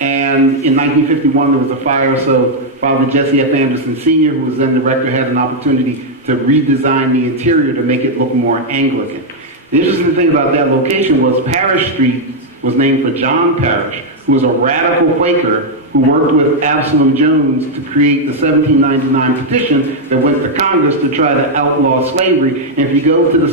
And in 1951, there was a fire, so Father Jesse F. Anderson Sr., who was then the rector, had an opportunity to redesign the interior to make it look more Anglican. The interesting thing about that location was Parish Street was named for John Parish, who was a radical Quaker who worked with Absalom Jones to create the 1799 petition that went to Congress to try to outlaw slavery. And if you go to the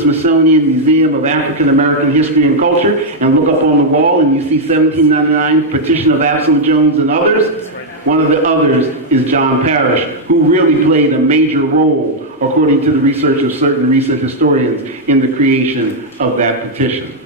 Smithsonian Museum of African American History and Culture and look up on the wall and you see 1799 petition of Absalom Jones and others, one of the others is John Parish, who really played a major role, according to the research of certain recent historians, in the creation of that petition.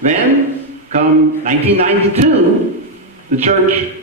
Then, come 1992, the George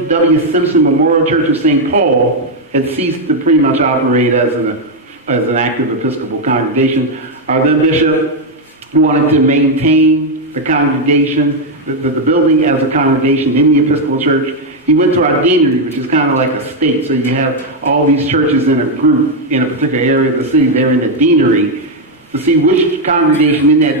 W. Simpson Memorial Church of St. Paul had ceased to pretty much operate as an active Episcopal congregation. Our then bishop wanted to maintain the congregation, the building as a congregation in the Episcopal Church. He went to our deanery, which is kind of like a state, so you have all these churches in a group in a particular area of the city. They're in the deanery to see which congregation in that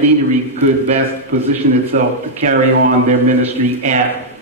deanery could best position itself to carry on their ministry at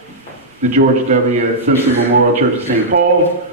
the George W. Simpson Memorial Church of St. Paul.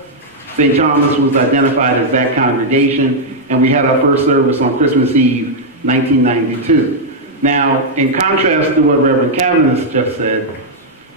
St. Thomas was identified as that congregation, and we had our first service on Christmas Eve, 1992. Now, in contrast to what Reverend Cavaness just said,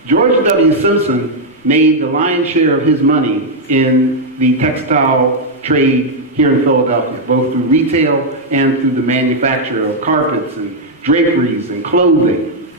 George W. Simpson made the lion's share of his money in the textile trade here in Philadelphia, both through retail and through the manufacture of carpets and draperies and clothing.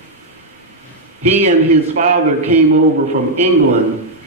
He and his father came over from England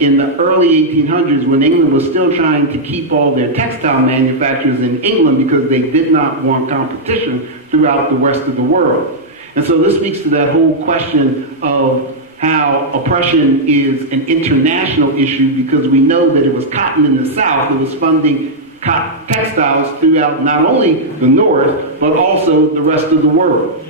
in the early 1800s when England was still trying to keep all their textile manufacturers in England because they did not want competition throughout the rest of the world. And so this speaks to that whole question of how oppression is an international issue, because we know that it was cotton in the South that was funding textiles throughout not only the North, but also the rest of the world.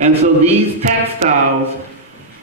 And so these textiles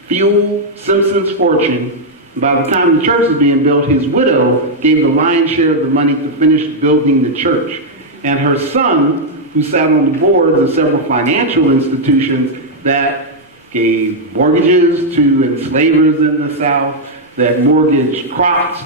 fueled Simpson's fortune. By the time the church was being built, his widow gave the lion's share of the money to finish building the church. And her son, who sat on the boards of several financial institutions that gave mortgages to enslavers in the South, that mortgaged crops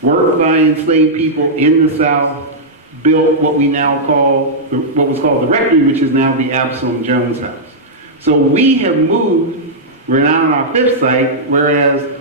worked by enslaved people in the South, built what we now call, what was called the Rectory, which is now the Absalom Jones House. So we have moved, we're now on our fifth site, whereas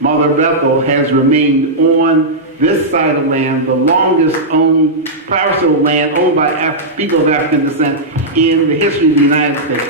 Mother Bethel has remained on this side of land, the longest owned parcel of land owned by people of African descent in the history of the United States.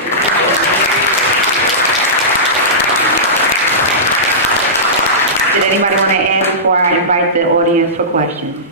Did anybody want to add before I invite the audience for questions?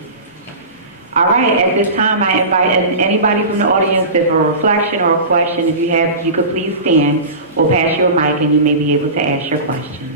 All right, at this time I invite anybody from the audience if a reflection or a question, if you could please stand. We'll pass you a mic and you may be able to ask your question.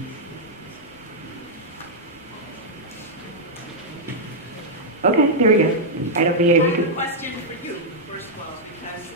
Okay, there we go. Right over here. I have a question for you, first of all, because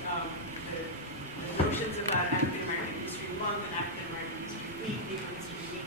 the notions about African American History Month and African American History Week, Negro History Week,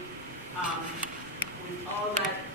with all that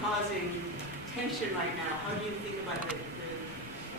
causing tension right now, how do you think about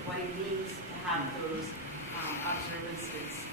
what it means to have those observances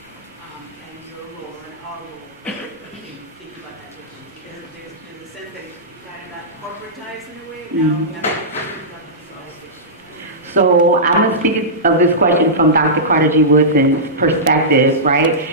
and your role and our role in thinking about that tension? Because there's a sense that it kind of got corporatized in a way. Now we have to think about this. So I'm going to speak of this question from Dr. Carter G. Woodson's perspective, right?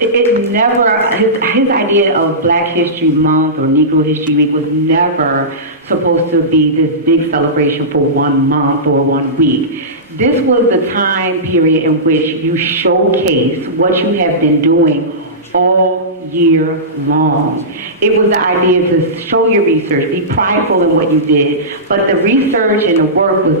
It never, his idea of Black History Month or Negro History Week was never supposed to be this big celebration for 1 month or 1 week. This was the time period in which you showcase what you have been doing all year long. It was the idea to show your research, be prideful in what you did, but the research and the work was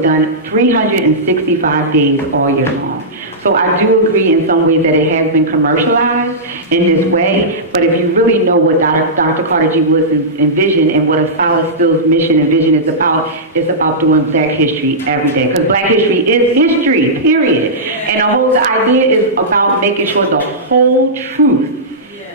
done 365 days all year long. So I do agree in some ways that it has been commercialized in this way, but if you really know what Dr. Carter G. Woods envisioned and what a Solid Stills mission and vision is about, it's about doing Black history every day. Because Black history is history, period. And the whole idea is about making sure the whole truth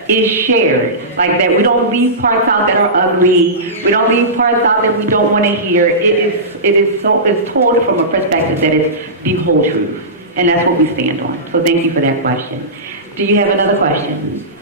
is shared. Like that, we don't leave parts out that are ugly. We don't leave parts out that we don't want to hear. It's told from a perspective that is the whole truth, and that's what we stand on. So thank you for that question. Do you have another question?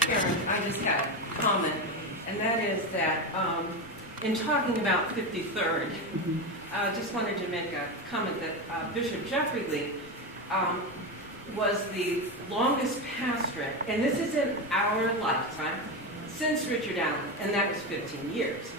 Karen, I just had a comment, and that is that in talking about 53rd, I just wanted to make a comment that Bishop Jeffrey Lee was the longest pastorate, and this is in our lifetime, since Richard Allen, and that was 15 years.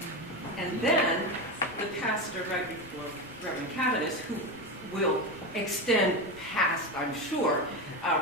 And then the pastor right before Reverend Cavaness, who will extend past, I'm sure,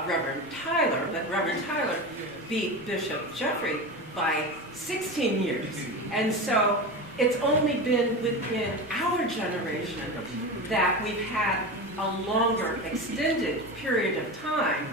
Reverend Tyler, but Reverend Tyler beat Bishop Jeffrey by 16 years. And so it's only been within our generation that we've had a longer, extended period of time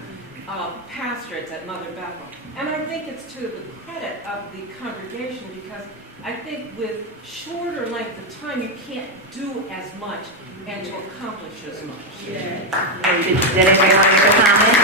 of pastorates at Mother Bethel. And I think it's to the credit of the congregation, because I think with shorter length of time, you can't do as much and to accomplish as much. Did anybody want to comment?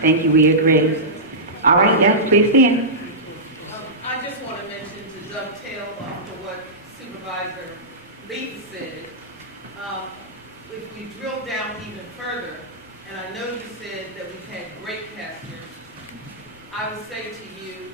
Thank you, we agree. All right, yes, please stand. I just want to mention, to dovetail off to what Supervisor Lee said, if we drill down even further, and I know you said that we've had great pastors, I would say to you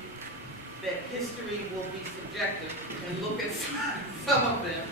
that history will be subjective and look at some of them,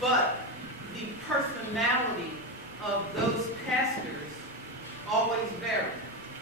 but the personality of those pastors always varied.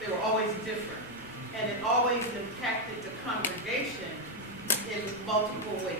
They were always different, and it always impacted the congregation in multiple ways.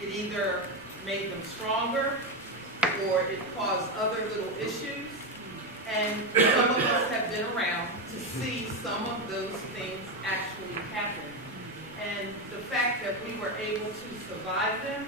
It either made them stronger, or it caused other little issues, and some of us have been around to see some of those things actually happen. And the fact that we were able to survive them,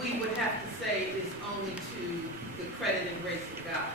we would have to say is only to the credit and grace of God.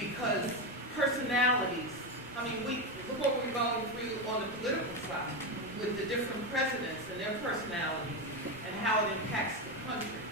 Because personalities, I mean, look what we're going through on the political side with the different presidents and their personalities and how it impacts the country.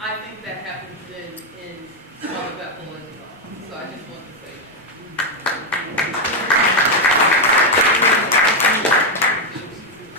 I think that happens in Mother Bethel as well. So I just want to say that.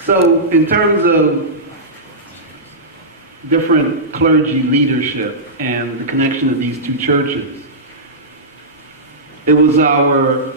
So in terms of different clergy leadership and the connection of these two churches, it was our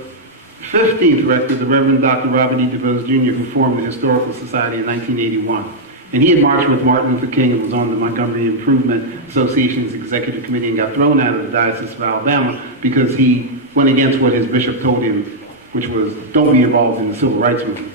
15th rector, the Reverend Dr. Robert E. DeVos Jr., who formed the Historical Society in 1981. And he had marched with Martin Luther King and was on the Montgomery Improvement Association's executive committee and got thrown out of the Diocese of Alabama because he went against what his bishop told him, which was, don't be involved in the civil rights movement.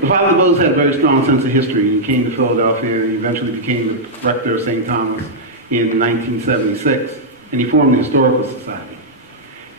But Father DeVos had a very strong sense of history. He came to Philadelphia and eventually became the rector of St. Thomas in 1976. And he formed the Historical Society.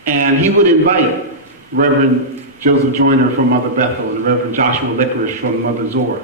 And he would invite Reverend Joseph Joyner from Mother Bethel and Reverend Joshua Licorice from Mother Zora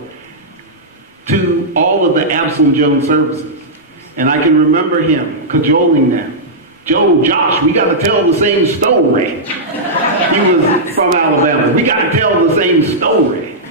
to all of the Absalom Jones services. And I can remember him cajoling them. Josh, we got to tell the same story. He was from Alabama. We got to tell the same story.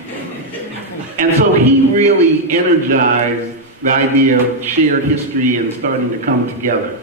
And so he really energized the idea of shared history and starting to come together.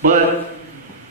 But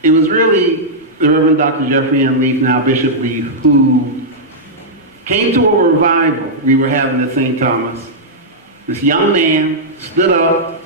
it was really the Reverend Dr. Jeffrey M. Leaf, now Bishop Leaf, who came to a revival we were having at St. Thomas. This young man stood up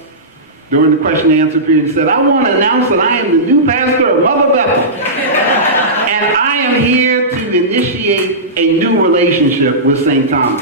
during the question and answer period and said, I want to announce that I am the new pastor of Mother Bethel. And I am here to initiate a new relationship with St. Thomas.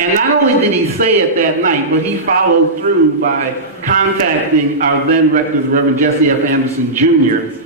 And not only did he say it that night, but he followed through by contacting our then rector, the Reverend Jesse F. Anderson Jr.,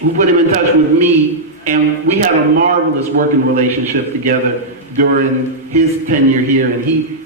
who put him in touch with me, and we had a marvelous working relationship together during his tenure here, and he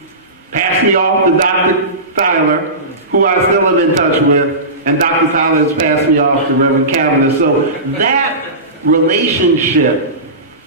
passed me off to Dr. Tyler, who I still am in touch with, and Dr. Tyler has passed me off to Reverend Cavaness. So that relationship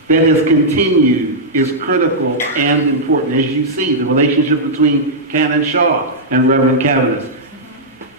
that has continued is critical and important. As you see, the relationship between Canon Shaw and Reverend Cavaness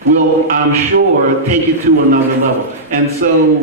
will, I'm sure, take it to another level. And so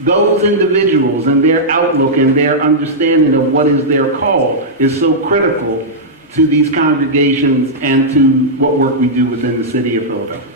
those individuals and their outlook and their understanding of what is their call is so critical to these congregations and to what work we do within the city of Philadelphia.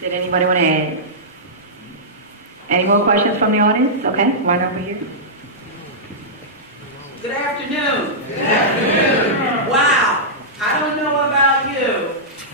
Did anybody want to add? Any more questions from the audience? Okay, one over here. Good afternoon. Good afternoon. Wow. I don't know about you,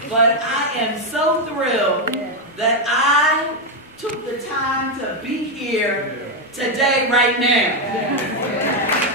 but I am so thrilled that I took the time to be here today, right now.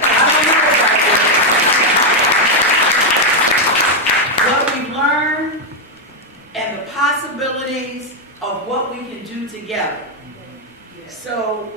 I don't know about you. What we've learned and the possibilities of what we can do together. So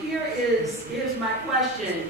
here's my question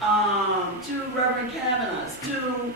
to Reverend Cavaness, to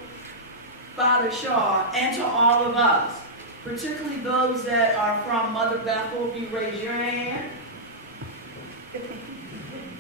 Father Shaw, and to all of us, particularly those that are from Mother Bethel. If you raise your hand.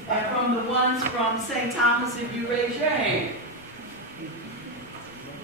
And from the ones from St. Thomas, if you raise your hand.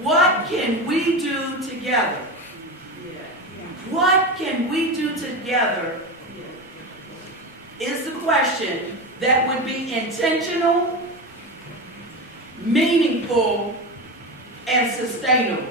What can we do together? What can we do together is the question that would be intentional, meaningful, and sustainable.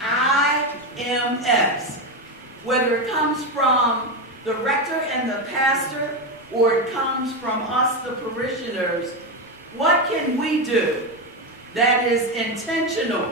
IMS. Whether it comes from the rector and the pastor, or it comes from us, the parishioners, what can we do that is intentional,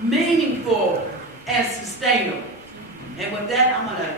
meaningful, and sustainable? And with that, I'm going to...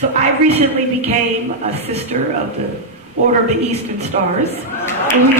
So I recently became a sister of the Order of the Eastern Stars. And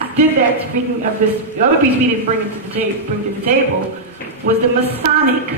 I did that, speaking of this, the other piece we didn't bring to the table was the Masonic,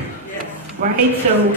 right? So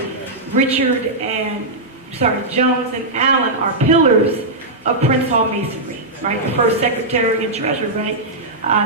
Jones and Allen are pillars of Prince Hall Masonry, right? The first secretary and treasurer, right?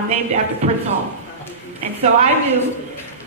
Named after Prince Hall. And so I knew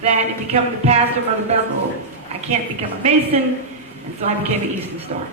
that in becoming the pastor of Mother Bethel, I can't become a Mason, and so I became an Eastern Star.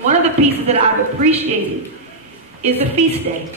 One of the pieces that I've appreciated is a feast day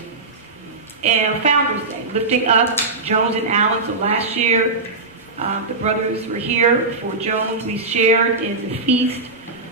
and Founders Day, lifting up Jones and Allen. So last year, the brothers were here for Jones. We shared in the feast.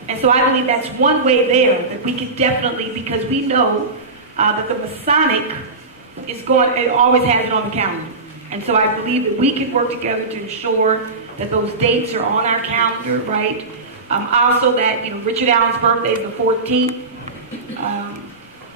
And so I believe that's one way there that we could definitely, because we know that the Masonic it always has it on the calendar. And so I believe that we can work together to ensure that those dates are on our calendar, right? Also that, Richard Allen's birthday is the 14th.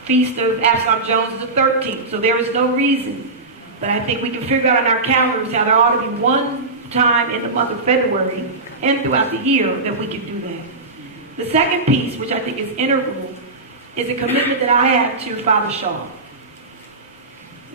Feast of Absalom Jones is the 13th. So there is no reason. But I think we can figure out on our calendars how there ought to be one time in the month of February and throughout the year that we can do that. The second piece, which I think is integral, is a commitment that I have to Father Shaw.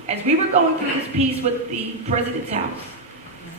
As we were going through this piece with the President's House,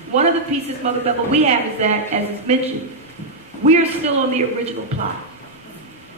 one of the pieces, Mother Bethel, we have is that, as is mentioned, we are still on the original plot.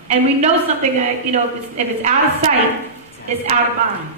And we know something that, if it's out of sight, it's out of mind.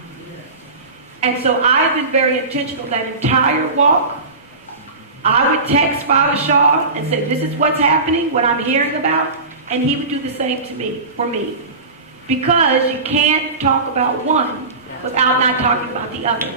And so I've been very intentional that entire walk. I would text Father Shaw and say, this is what's happening, what I'm hearing about, and he would do the same for me. Because you can't talk about one without not talking about the other.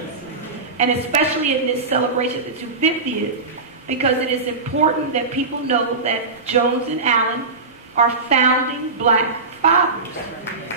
And especially in this celebration of the 250th, because it is important that people know that Jones and Allen are founding black fathers.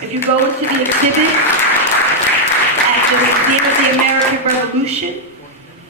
If you go into the exhibit at the Museum of the American Revolution,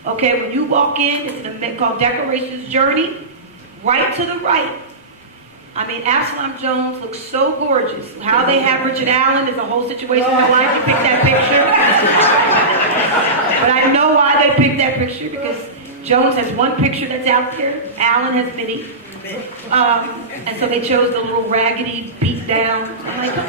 okay, when you walk in, it's an event called Decorations Journey, right to the right. I mean, Absalom Jones looks so gorgeous. How they have Richard Allen is a whole situation. I'd like to pick that picture. But I know why they picked that picture, because Jones has one picture that's out there. Allen has many. And so they chose the little raggedy, beat down. I'm like, come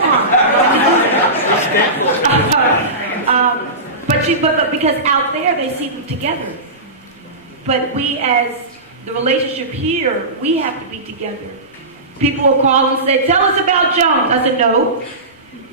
on. But because out there they see them together. But we, as the relationship here, we have to be together. People will call and say, tell us about Jones. I said, no.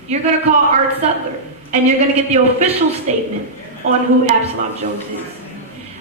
You're going to call Art Sutler, and you're going to get the official statement on who Absalom Jones is.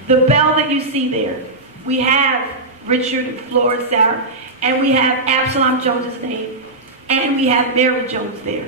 The bell that you see there, we have Richard and Flora and Sarah, and we have Absalom Jones' name, and we have Mary Jones there.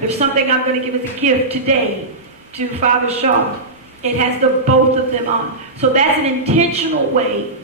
There's something I'm going to give as a gift today to Father Shaw. It has the both of them on. So that's an intentional way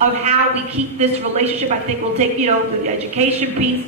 of how we keep this relationship. I think we'll take, the education piece,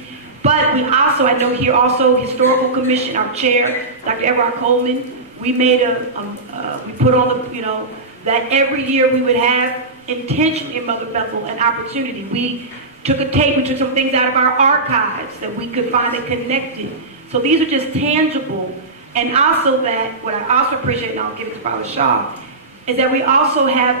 But we also, I know here also, Historical Commission, our chair, Dr. Everard Coleman, we made we put on the, that every year we would have intentionally in Mother Bethel an opportunity. We took a tape, we took some things out of our archives that we could find that connected. So these are just tangible. And also that, what I also appreciate, and I'll give it to Father Shaw, is that we also have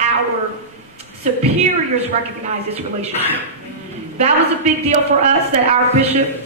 our superiors recognize this relationship. That was a big deal for us, that our Bishop,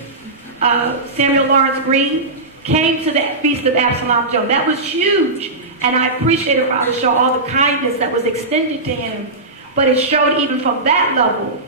Samuel Lawrence Green, came to the Feast of Absalom Joe. That was huge. And I appreciated Father Shaw, all the kindness that was extended to him. But it showed even from that level,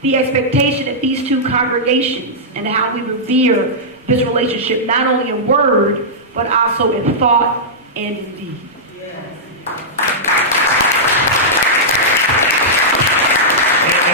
the expectation of these two congregations and how we revere this relationship, not only in word, but also in thought and in deed. And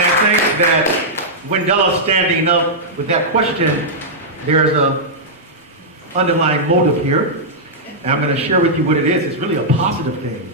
I think that Wendella's standing up with that question, there's a underlying motive here. And I'm going to share with you what it is. It's really a positive thing.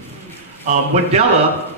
Wendella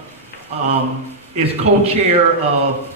is co-chair of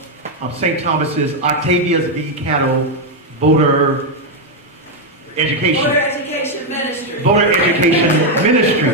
St. Thomas's Octavius V. Cattle Voter Education. Voter Education Ministry. Voter Education Ministry.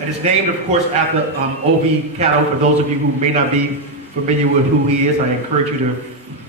And it's named, of course, after O.V. Cattle. For those of you who may not be familiar with who he is, I encourage you to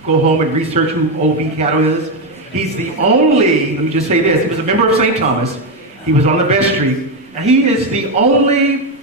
go home and research who O.V. Cattle is. He's the only, let me just say this, he was a member of St. Thomas. He was on the vestry. And he is the only,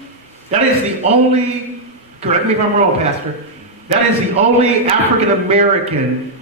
correct me if I'm wrong, Pastor, that is the only African-American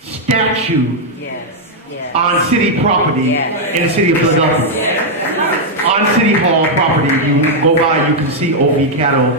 statue on city property in the city of Philadelphia. On City Hall property, you go by, you can see O.V. Cattle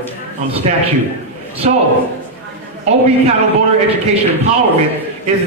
statue. So, O.V. Cattle Voter Education Empowerment is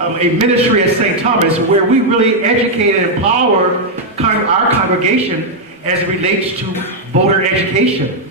a ministry at St. Thomas where we really educate and empower our congregation as it relates to voter education.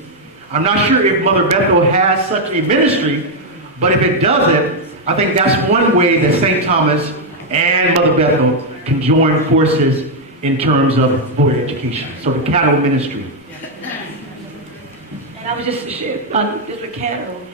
I'm not sure if Mother Bethel has such a ministry, but if it doesn't, I think that's one way that St. Thomas and Mother Bethel can join forces in terms of voter education. So the Cattle Ministry. And I was just with Cattle.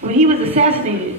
When he was assassinated,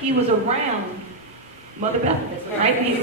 he was around Mother Bethel, right? Right. So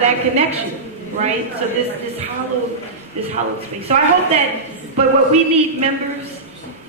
that connection, right? So this hallowed space. So I hope that. But what we need, members,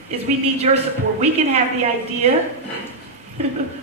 is we need your support. We can have the idea,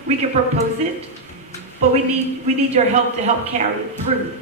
we can propose it, but we need your help to help carry it through,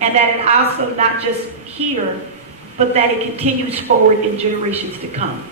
and that it also not just here, but that it continues forward in generations to come.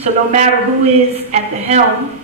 So no matter who is at the helm,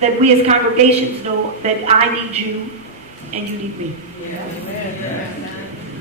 that we as congregations know that I need you and you need me.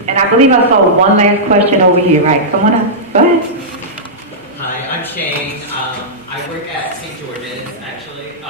And I believe I saw one last question over here, right? Someone else? Go ahead. Hi, I'm Shane. I work at St. George's, actually.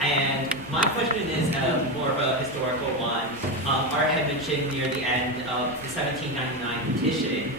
And my question is more of a historical one. Art had mentioned near the end of the 1799 petition.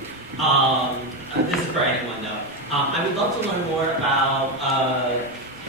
This is for anyone, though. I would love to learn more about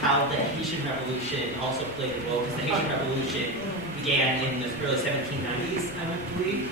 how the Haitian Revolution also played a role, because the Haitian Revolution began in the early 1790s, I believe,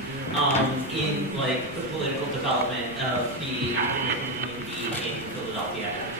in like the political development of the African community in Philadelphia at that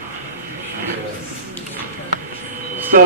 time. So,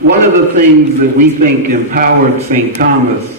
one of the things that we think empowered St. Thomas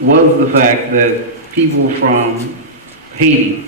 was the fact that people from Haiti,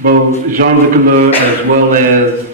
both Jean Le Couleur as well as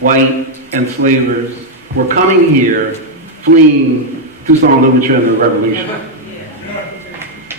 white enslavers, were coming here fleeing Toussaint Louverture and the Revolution.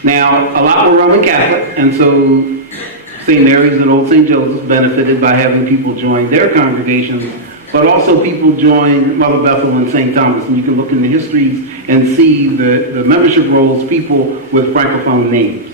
Now, a lot were Roman Catholic, and so St. Mary's and Old St. Joseph's benefited by having people join their congregations, but also people joined Mother Bethel and St. Thomas. And you can look in the histories and see the membership rolls, people with Francophone names.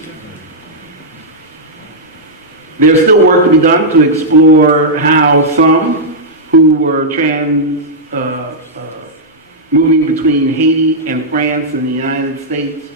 There's still work to be done to explore how some who were moving between Haiti and France and the United States,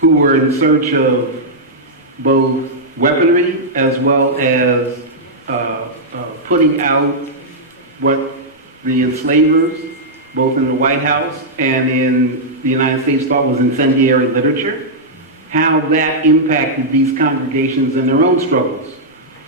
who were in search of both weaponry as well as putting out what the enslavers, both in the White House and in the United States, thought was incendiary literature, how that impacted these congregations in their own struggles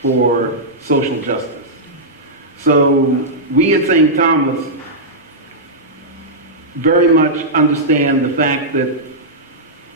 for social justice. So we at St. Thomas very much understand the fact that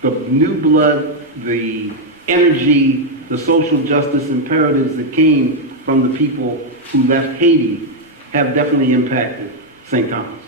the new blood, the energy, the social justice imperatives that came from the people who left Haiti have definitely impacted St. Thomas.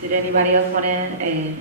Did anybody else want to add?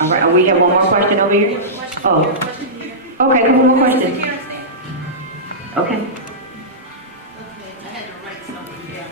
All right, we have one more question over here. Oh, okay, one more question. Okay. I had to write something down.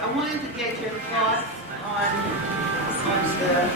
I wanted to get your thoughts on the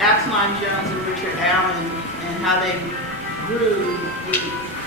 Absalom Jones and Richard Allen and how they grew the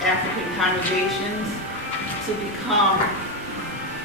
African congregations to become,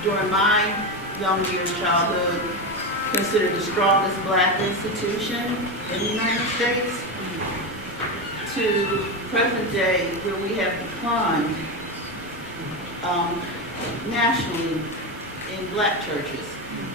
during my young years, childhood, considered the strongest black institution in the United States, to present day where we have declined nationally in black churches.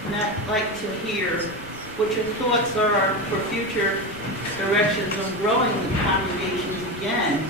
And I'd like to hear what your thoughts are for future directions on growing the congregations again,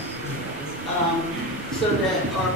so that our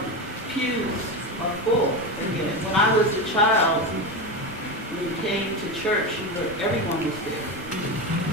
pews are full again. When I was a child, when you came to church, everyone was there.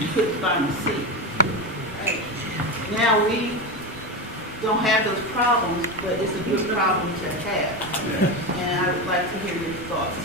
You couldn't find a seat. Right? Now we don't have those problems, but it's a good problem to have. And I would like to hear your thoughts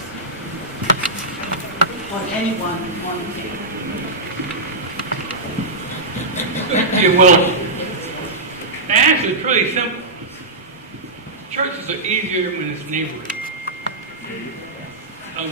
on anyone on the table. Yeah, well, the answer is really simple. Churches are easier when it's neighborhood.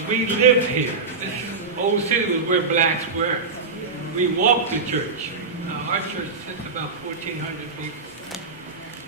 We lived here. This old city was where blacks were. We walked to church. Our church sits about 1,400 people.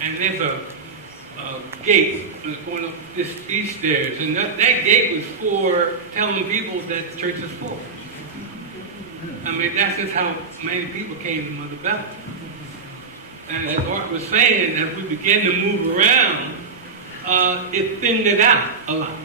And there's a gate that's going up these stairs. And that gate was for telling people that the church is full. I mean, that's just how many people came to Mother Bethel. And as Art was saying, as we began to move around, it thinned it out a lot.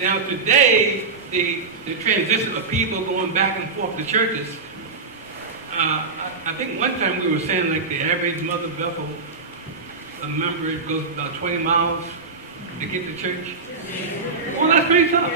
Now today, the transition of people going back and forth to churches, I think one time we were saying like the average Mother Bethel member goes about 20 miles to get to church. Well, that's pretty tough.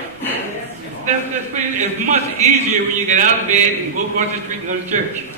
That's pretty. It's much easier when you get out of bed and go across the street and go to church.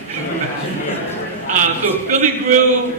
So Philly grew,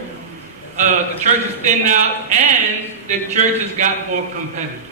the churches thinned out, and the churches got more competitive.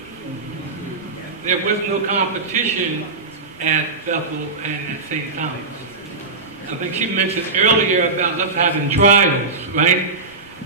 There was no competition at Bethel and at St. Thomas. I think she mentioned earlier about us having trials, right?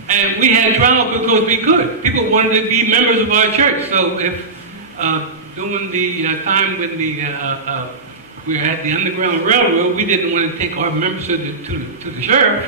And we had trials because we could. People wanted to be members of our church. So if during the time when we were at the Underground Railroad, we didn't want to take our members to the sheriff.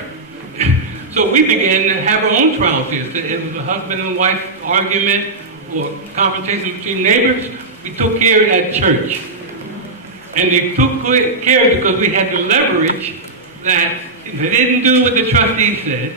So we began to have our own trials here. So it was a husband and wife argument or confrontation between neighbors. We took care of that church. And they took care because we had the leverage that if they didn't do what the trustees said,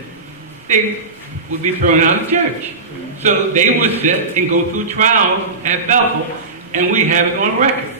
they would be thrown out of church. So they would sit and go through trials at Bethel, and we have it on record.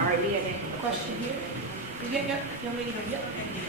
All right, we have a question here.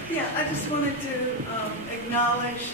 Yeah, I just wanted to acknowledge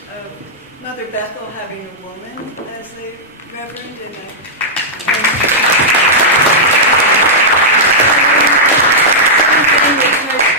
Mother Bethel having a woman as a reverend in the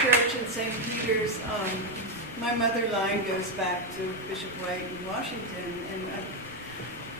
Church in St. Peter's. My mother line goes back to Bishop White in Washington, and I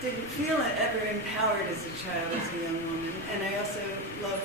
didn't feel ever empowered as a child, as a young woman. And I also love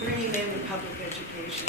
bringing in the public education.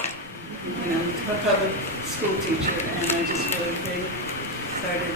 You know, I'm a public school teacher, and I just really think started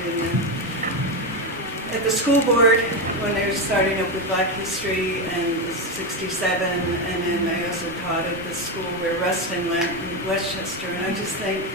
at the school board when they were starting up with Black History, and it was 67, and then I also taught at the school where Rustin went in Westchester, and I just think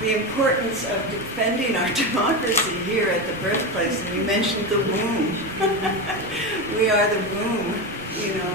the importance of defending our democracy here at the birthplace, and you mentioned the womb. We are the womb, you know,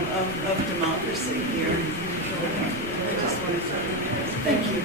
of democracy here. I just want to thank you.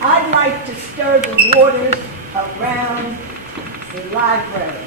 I'd like to stir the waters around the library.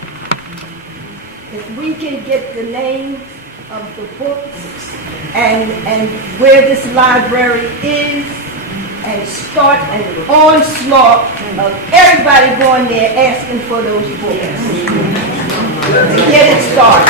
If we can get the name of the books and where this library is, and start an onslaught of everybody going there asking for those books. And get it started.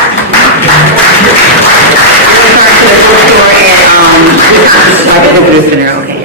The visitor center, okay.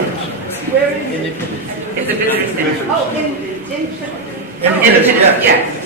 Where is it? It's the visitor center. Oh,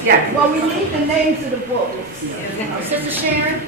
Yes. well, we need the names of the books. Sister Sharon?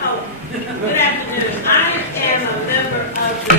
Oh, good afternoon. I am a member of the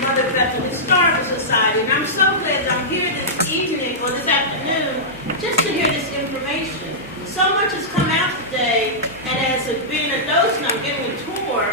Mother Bethel Historical Society, and I'm so glad that I'm here this evening or this afternoon just to hear this information. So much has come out today, and as being a docent, I'm giving a tour.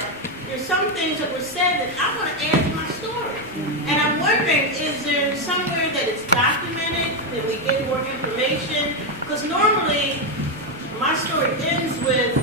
There's some things that were said that I want to add to my story. And I'm wondering, is there somewhere that it's documented, that we get more information? Because normally, my story ends with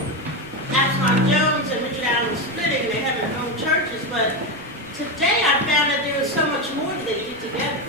Absalom Jones and Richard Allen splitting, and they have their own churches, but today I found that there was so much more that they did together.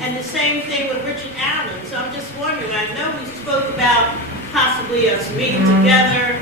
And the same thing with Richard Allen. So I'm just wondering, I know we spoke about possibly us meeting together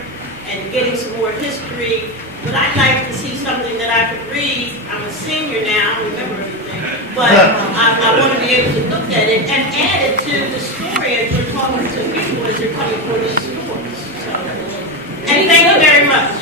and getting some more history, but I'd like to see something that I could read. I'm a senior now, I remember everything, but I want to be able to look at it and add it to the story as you're talking to people as you're coming for these stories. So, and thank you very much.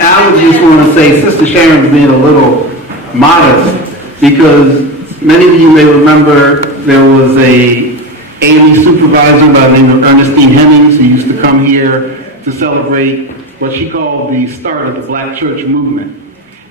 I would just want to say Sister Sharon's being a little modest because many of you may remember there was a A.D. supervisor by the name of Ernestine Hemmings who used to come here to celebrate what she called the start of the Black church movement.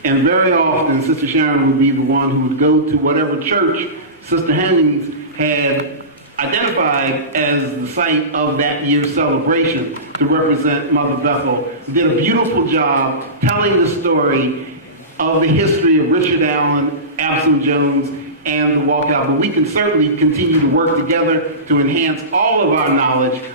And very often Sister Sharon would be the one who would go to whatever church Sister Hemmings had identified as the site of that year's celebration to represent Mother Bethel. Did a beautiful job telling the story of the history of Richard Allen, Absalom Jones, and the walkout. But we can certainly continue to work together to enhance all of our knowledge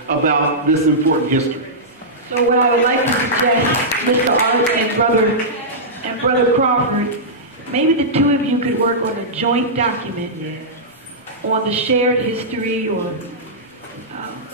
about this important history. So what I would like to suggest, Mr. Art and Brother Crawford, maybe the two of you could work on a joint document on the shared history or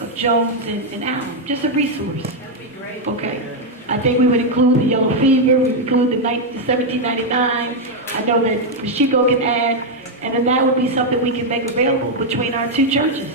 of Jones and Allen, just a resource. That'd be great. Okay. I think we would include the yellow fever, we would include the 1799. I know that Ms. Chico can add, and then that would be something we can make available between our two churches.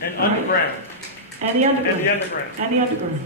And underground. And the underground. And the underground. And the underground.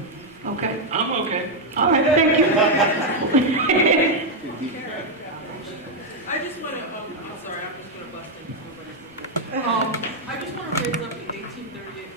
Okay. I'm okay. All right, thank you. I just want to, I'm sorry, I'm just going to bust in. I just want to raise up the 1838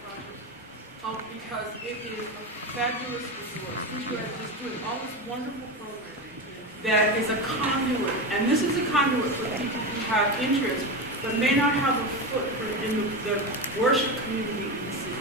project because it is a fabulous resource. You guys are just doing all this wonderful programming that is a conduit, and this is a conduit for people who have interest but may not have a footprint in the worship community in the city.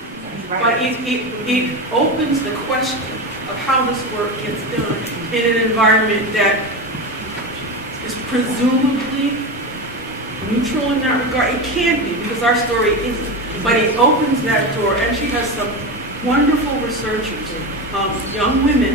Right. But it opens the question of how this work gets done in an environment that is presumably neutral in that regard. It can be, because our story isn't. But it opens that door, and she has some wonderful researchers, young women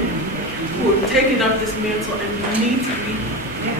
who have taken up this mantle and need to be.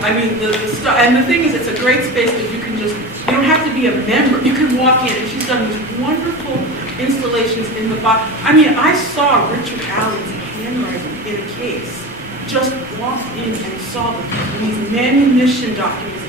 I mean, and the thing is, it's a great space that you can just, you don't have to be a member. You can walk in, and she's done these wonderful installations in the box. I mean, I saw Richard Allen's handwriting in a case, just walked in and saw these manumission documents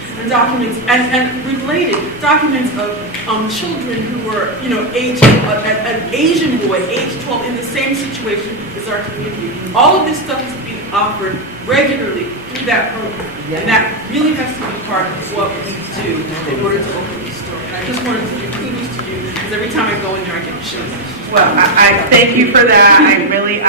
and related documents of children who were, age, an Asian boy, age 12, in the same situation as our community. All of this stuff is being offered regularly through that program. And that really has to be part of what we do in order to open these stores. And I just wanted to give kudos to you, because every time I go in there, I get chills. Well, I thank you for that. I really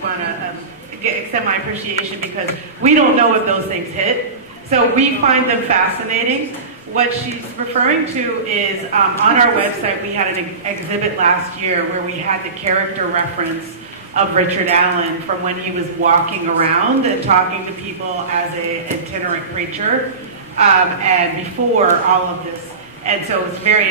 want to extend my appreciation, because we don't know if those things hit. So we find them fascinating. What she's referring to is on our website, we had an exhibit last year where we had the character reference of Richard Allen from when he was walking around and talking to people as an itinerant preacher, and before all of this. And so it's very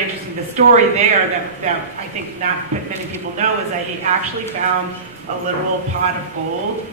interesting. The story there that I think not many people know is that he actually found a literal pot of gold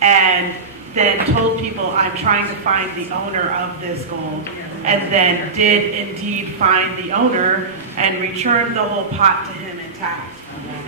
and then told people, I'm trying to find the owner of this gold, and then did indeed find the owner and returned the whole pot to him intact.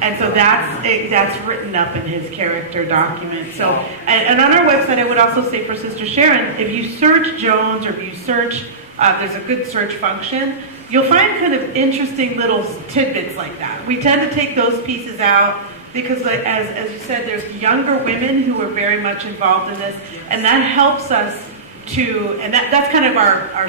And so that's written up in his character document. So, and on our website, I would also say for Sister Sharon, if you search Jones or if you search, there's a good search function, you'll find kind of interesting little tidbits like that. We tend to take those pieces out because, as you said, there's younger women who are very much involved in this, and that helps us to, and that's kind of our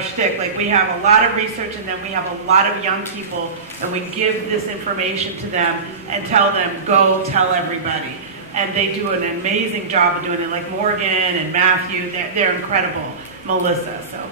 shtick. Like, we have a lot of research, and then we have a lot of young people, and we give this information to them and tell them, go tell everybody. And they do an amazing job of doing it, like Morgan and Matthew. They're incredible. Melissa. So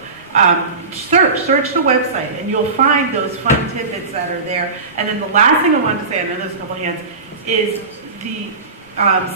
search the website, and you'll find those fun tidbits that are there. And then the last thing I wanted to say, I know there's a couple hands, is the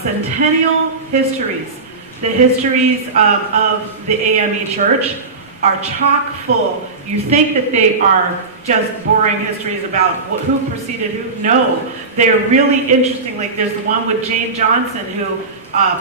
centennial histories. The histories of the AME Church are chock full. You think that they are just boring histories about who preceded who. No, they're really interesting. Like, there's the one with Jane Johnson, who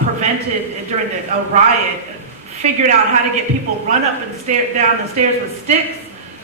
prevented, during a riot, figured out how to get people run up and down the stairs with sticks,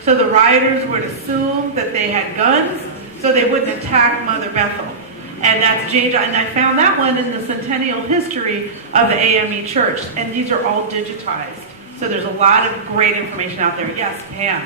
so the rioters would assume that they had guns, so they wouldn't attack Mother Bethel. And that's Jane, and I found that one in the centennial history of the AME Church. And these are all digitized. So there's a lot of great information out there. Yes, Pam.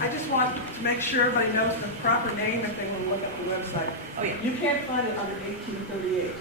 I just want to make sure everybody knows the proper name if they want to look at the website. Oh, yeah. You can't find it under 1838.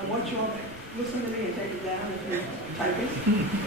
I want you all to listen to me and take it down if you're typing.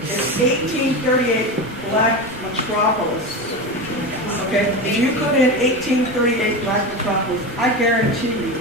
It's 1838 Black Metropolis. Okay? If you put in 1838 Black Metropolis, I guarantee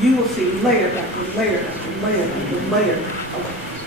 you will see layer after layer after layer after layer of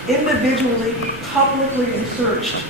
individually, publicly researched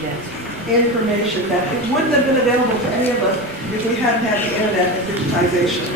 information that it wouldn't have been available to any of us if we hadn't had the internet and digitization.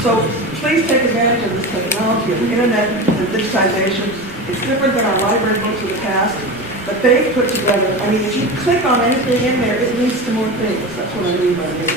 So please take advantage of this technology of the internet and digitization. It's different than our library books of the past, but they've put together, I mean, if you click on anything in there, it leads to more things. That's what I mean by this.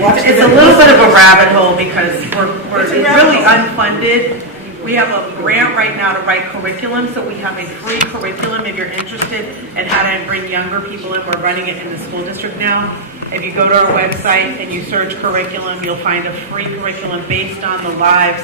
It's a little bit of a rabbit hole because it's really unfunded. We have a grant right now to write curriculum, so we have a free curriculum if you're interested in how to bring younger people in. We're running it in the school district now. If you go to our website and you search curriculum, you'll find a free curriculum based on the lives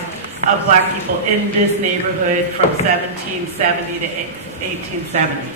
of Black people in this neighborhood from 1770 to 1870.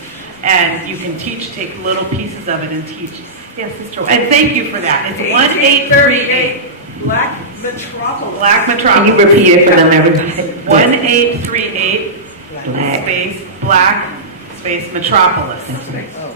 And you can take little pieces of it and teach. Yes, Sister. And thank you for that. It's 1838 Black Metropolis. Black Metropolis. Can you repeat it for them, everybody? 1838 space Black space Metropolis.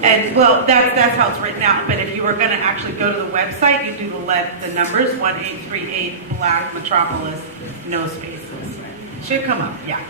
And well, that's how it's written out. But if you were going to actually go to the website, you do the numbers 1838 Black Metropolis, no spaces. Should come up. Yeah.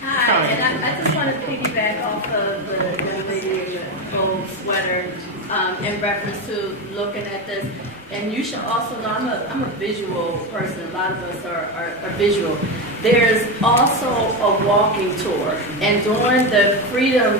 Hi, Sorry. and I just want to piggyback off of the young lady in the gold sweater in reference to looking at this. And you should also know, I'm a visual person. A lot of us are visual. There's also a walking tour. And during the Freedom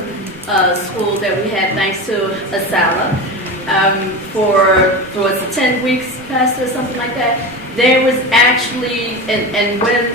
School that we had, thanks to Absalom, for 10 weeks, Pastor, something like that, there was actually, and when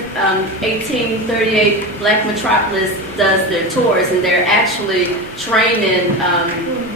1838 Black Metropolis does their tours, and they're actually training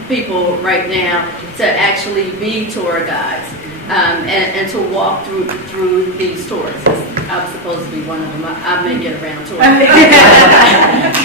people right now to actually be tour guides and to walk through these tours. I was supposed to be one of them. I may get around to it.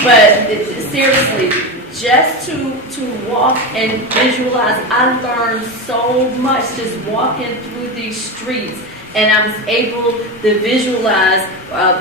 But seriously, just to walk and visualize, I learned so much just walking through these streets. And I was able to visualize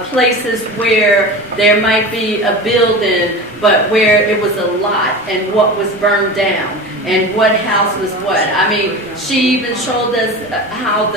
places where there might be a building, but where it was a lot, and what was burned down, and what house was what. I mean, she even showed us how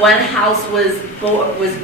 one house was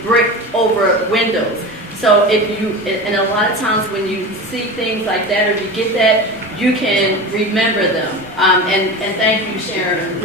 bricked over windows. So and a lot of times when you see things like that, or you get that, you can remember them. And thank you, Sharon.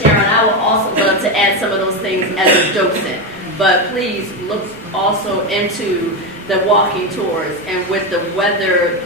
Sharon, I would also love to add some of those things as a docent. But please look also into the walking tours, and with the weather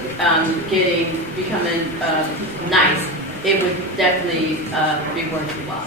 becoming nice, it would definitely be worth your while.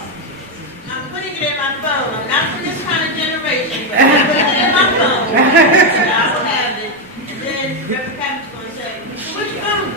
I'm putting it in my phone. I'm not from this kind of generation, but I'm putting it in my phone. I will have it. And then Reverend Pat's going to say, which phone?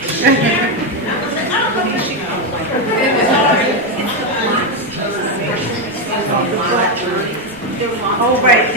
I'm going to say, I don't know which phone. Sorry.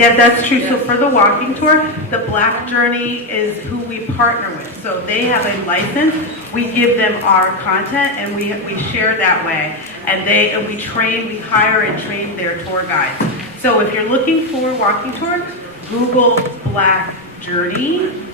Yeah, that's true. So for the walking tour, the Black Journey is who we partner with. So they have a license. We give them our content, and we share that way. And we hire and train their tour guides. So if you're looking for a walking tour, Google Black Journey.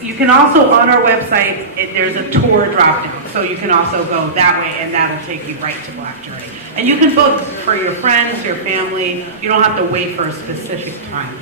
You can also, on our website, there's a tour drop-down. So you can also go that way, and that'll take you right to Black Journey. And you can book for your friends, your family. You don't have to wait for a specific time.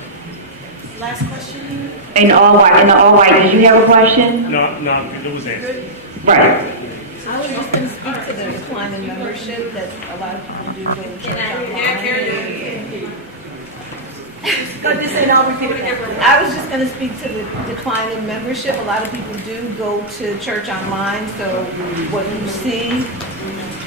Last question. In the all white, did you have a question? No, it was answered. Right. I was just going to speak to the decline in membership that a lot of people do go to church online. I was just going to speak to the decline in membership. A lot of people do go to church online, so what you see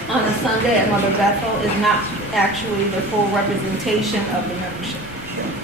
on a Sunday at Mother Bethel is not actually the full representation of the membership.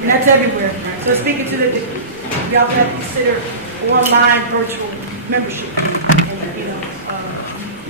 And that's everywhere. So speaking to we also have to consider online virtual membership and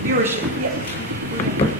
viewership.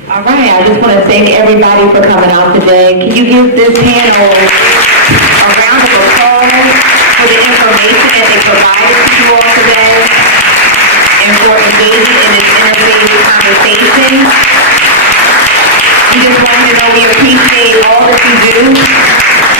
All right, I just want to thank everybody for coming out today. Can you give this panel a round of applause for the information that they provided to you all today and for engaging in this interfaith conversation? We just want you to know we appreciate all that you do.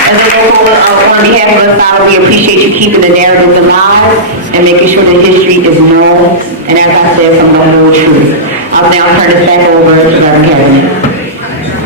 As a local, on behalf of us all, we appreciate you keeping the narrative alive and making sure that history is known, and as I said, some of the whole truth. I'll now turn this back over to Reverend Cavaness.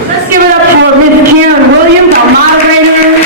Let's give it up for Ms. Karen Williams, our moderator.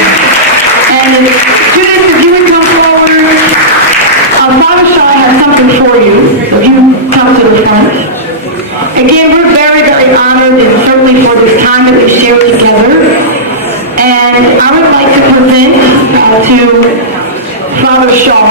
And students, if you would come forward, Father Shaw has something for you. So if you come to the front. Again, we're very, very honored, and certainly for this time that we shared together. And I would like to present to Father Shaw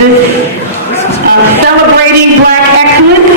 this celebrating Black excellence,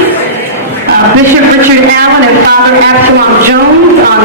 Bishop Richard Allen and Father Absalom Jones on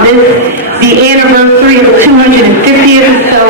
the anniversary of the 250th. So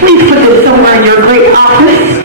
please put this somewhere in your great office.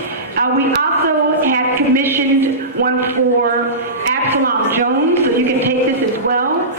We also had commissioned one for Absalom Jones, so you can take this as well.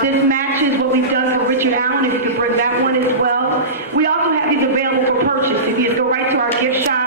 This matches what we've done for Richard Allen, if you could bring that one as well. We also have these available for purchase. If you just go right to our gift shop.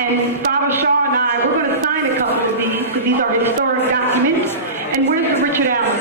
And Father Shaw and I, we're going to sign a couple of these, because these are historic documents. And where's the Richard Allen?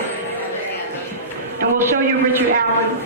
And we'll show you Richard Allen.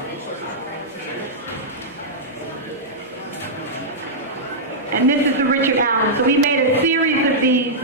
And this is the Richard Allen. So we made a series of these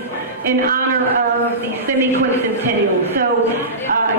in honor of the semi-quincentennial. So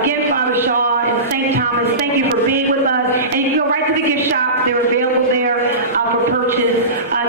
again, Father Shaw and St. Thomas, thank you for being with us. And you can go right to the gift shop. They're available there for purchase.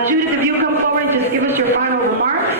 Judith, if you come forward and just give us your final remarks.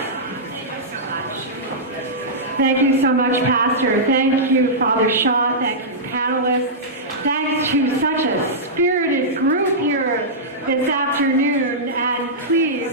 Thank you so much, Pastor. Thank you, Father Shaw. Thank you, panelists. Thanks to such a spirited group here this afternoon. And please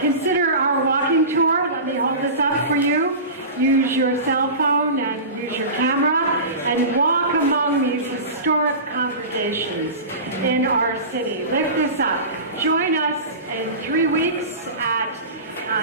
consider our walking tour. Let me hold this up for you. Use your cell phone and use your camera and walk among these historic congregations in our city. Lift this up. Join us in 3 weeks at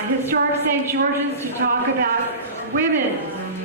Historic St. George's to talk about women,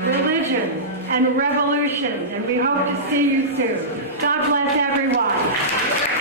religion, and revolution. And we hope to see you soon. God bless everyone.